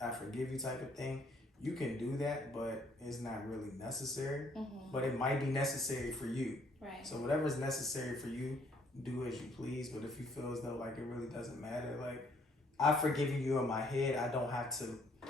I forgive you type of thing. You can do that, but it's not really necessary. But it might be necessary for you. Right. So whatever is necessary for you, do as you please. But if you feel as though like it really doesn't matter, like, I've forgiven you in my head, I don't have to,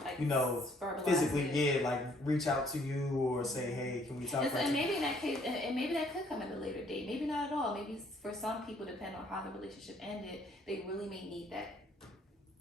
like, you know, physically, like reach out to you or say, hey, can we talk about and maybe in that case, and maybe that could come at a later date. Maybe not at all. Maybe for some people, depending on how the relationship ended, they really may need that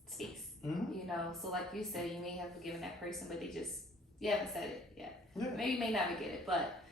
space. You know, so like you said, you may have forgiven that person, but you haven't said it yet. Maybe you may never get it, but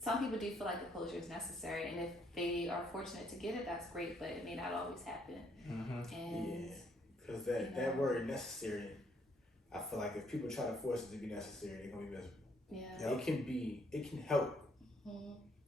some people do feel like the closure is necessary, and if they are fortunate to get it, that's great, but it may not always happen. And because that word necessary, I feel like if people try to force it to be necessary, they're gonna be miserable. It can help.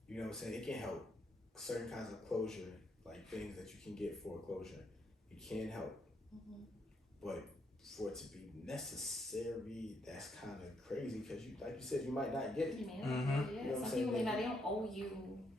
You know what I'm saying? It can help certain kinds of closure, like things that you can get for closure. It can help. But for it to be necessary, that's kind of crazy because you, like you said, you might not get it. You know some people may not, they don't owe you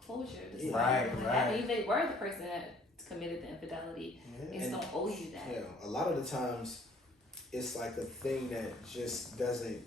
closure. Right. Even if they were the person that committed the infidelity, they just don't owe you that. Yeah, a lot of the times, it's like a thing that just doesn't.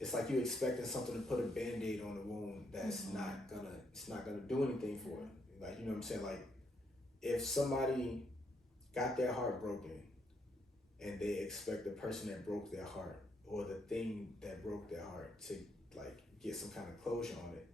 It's like you expecting something to put a Band-Aid on the wound that's it's not gonna do anything for it. Like, you know what I'm saying? Like, if somebody got their heart broken, and they expect the person that broke their heart or the thing that broke their heart to like get some kind of closure on it,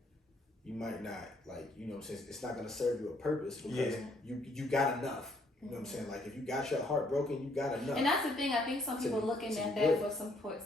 you might not, like, you know what I'm saying, it's not going to serve you a purpose because you got enough. You know what I'm saying? Like, if you got your heart broken, you got enough. And that's the thing. I think some people looking at that for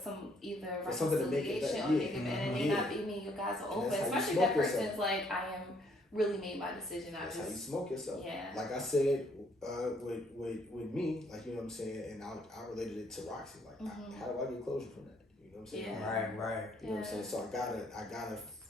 some either reconciliation or make it better. And it may not be me. You guys are over, especially if that person's like, I am really made my decision. That's how you smoke yourself. Yeah. Like I said, with me, like, you know what I'm saying, and I related it to Roxy. Like, how do I get closure from that? You know what I'm saying? Yeah. Right. You know what I'm saying? So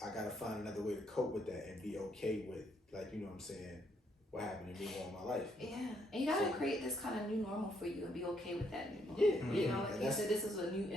I gotta find another way to cope with that and be okay with, like, you know what I'm saying, what happened and move on in my life. Yeah, and you gotta create this kind of new normal for you and be okay with that new normal. Yeah. You know, like you said, this is a new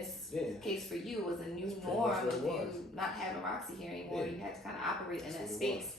case for you. It was a new norm of you not having Roxy here anymore. You had to kind of operate in that space.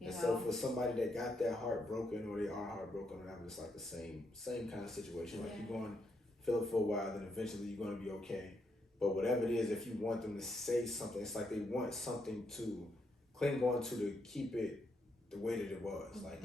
You know? So for somebody that got their heart broken or they are heartbroken, that was like the same kind of situation. Like, you're going to feel it for a while, then eventually you're going to be okay. But whatever it is, if you want them to say something, it's like they want something to cling on to keep it the way that it was. Like,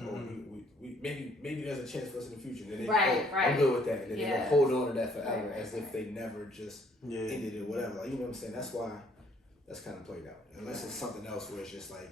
we maybe there's a chance for us in the future. Then I'm good with that. And then they gonna hold on to that forever as if they never just ended it or whatever. Like, you know what I'm saying? That's why that's kind of played out. Unless it's something else where it's just like,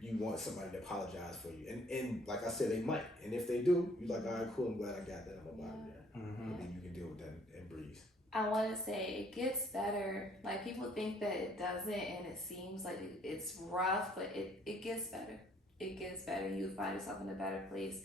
you want somebody to apologize for you. And like I said, they might. And if they do, you're like, all right, cool, I'm glad I got that. I'm about it. And then you can deal with that and breathe. I want to say it gets better. Like, people think that it doesn't, and it seems like it's rough, but it gets better. It gets better. You find yourself in a better place.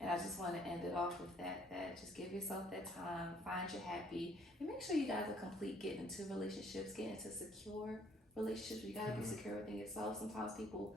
And I just want to end it off with that just give yourself that time, find your happy, and make sure you guys are complete, get into relationships, get into secure relationships. You got to be secure within yourself. Sometimes people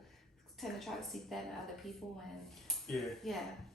tend to try to seek that in other people, and you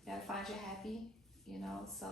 gotta find your happy, you know. So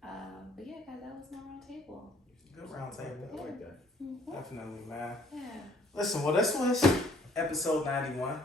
but yeah, guys, that was my round table. Good round table. I like that. Definitely, man. Yeah. Listen, well, this was episode 91.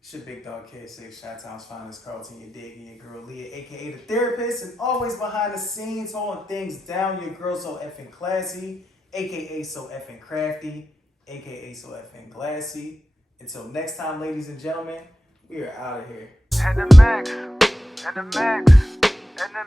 It's your big dog K6, Chi-Town's finest, Carlton, your dig, and your girl Leah, aka the therapist, and always behind the scenes, holding things down. Your girl so effing classy, aka so effing crafty, aka so effing glassy. Until next time, ladies and gentlemen, we are out of here. And the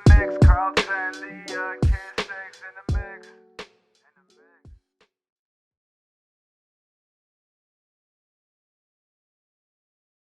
mix, Carlton, Leah, K6 in the mix.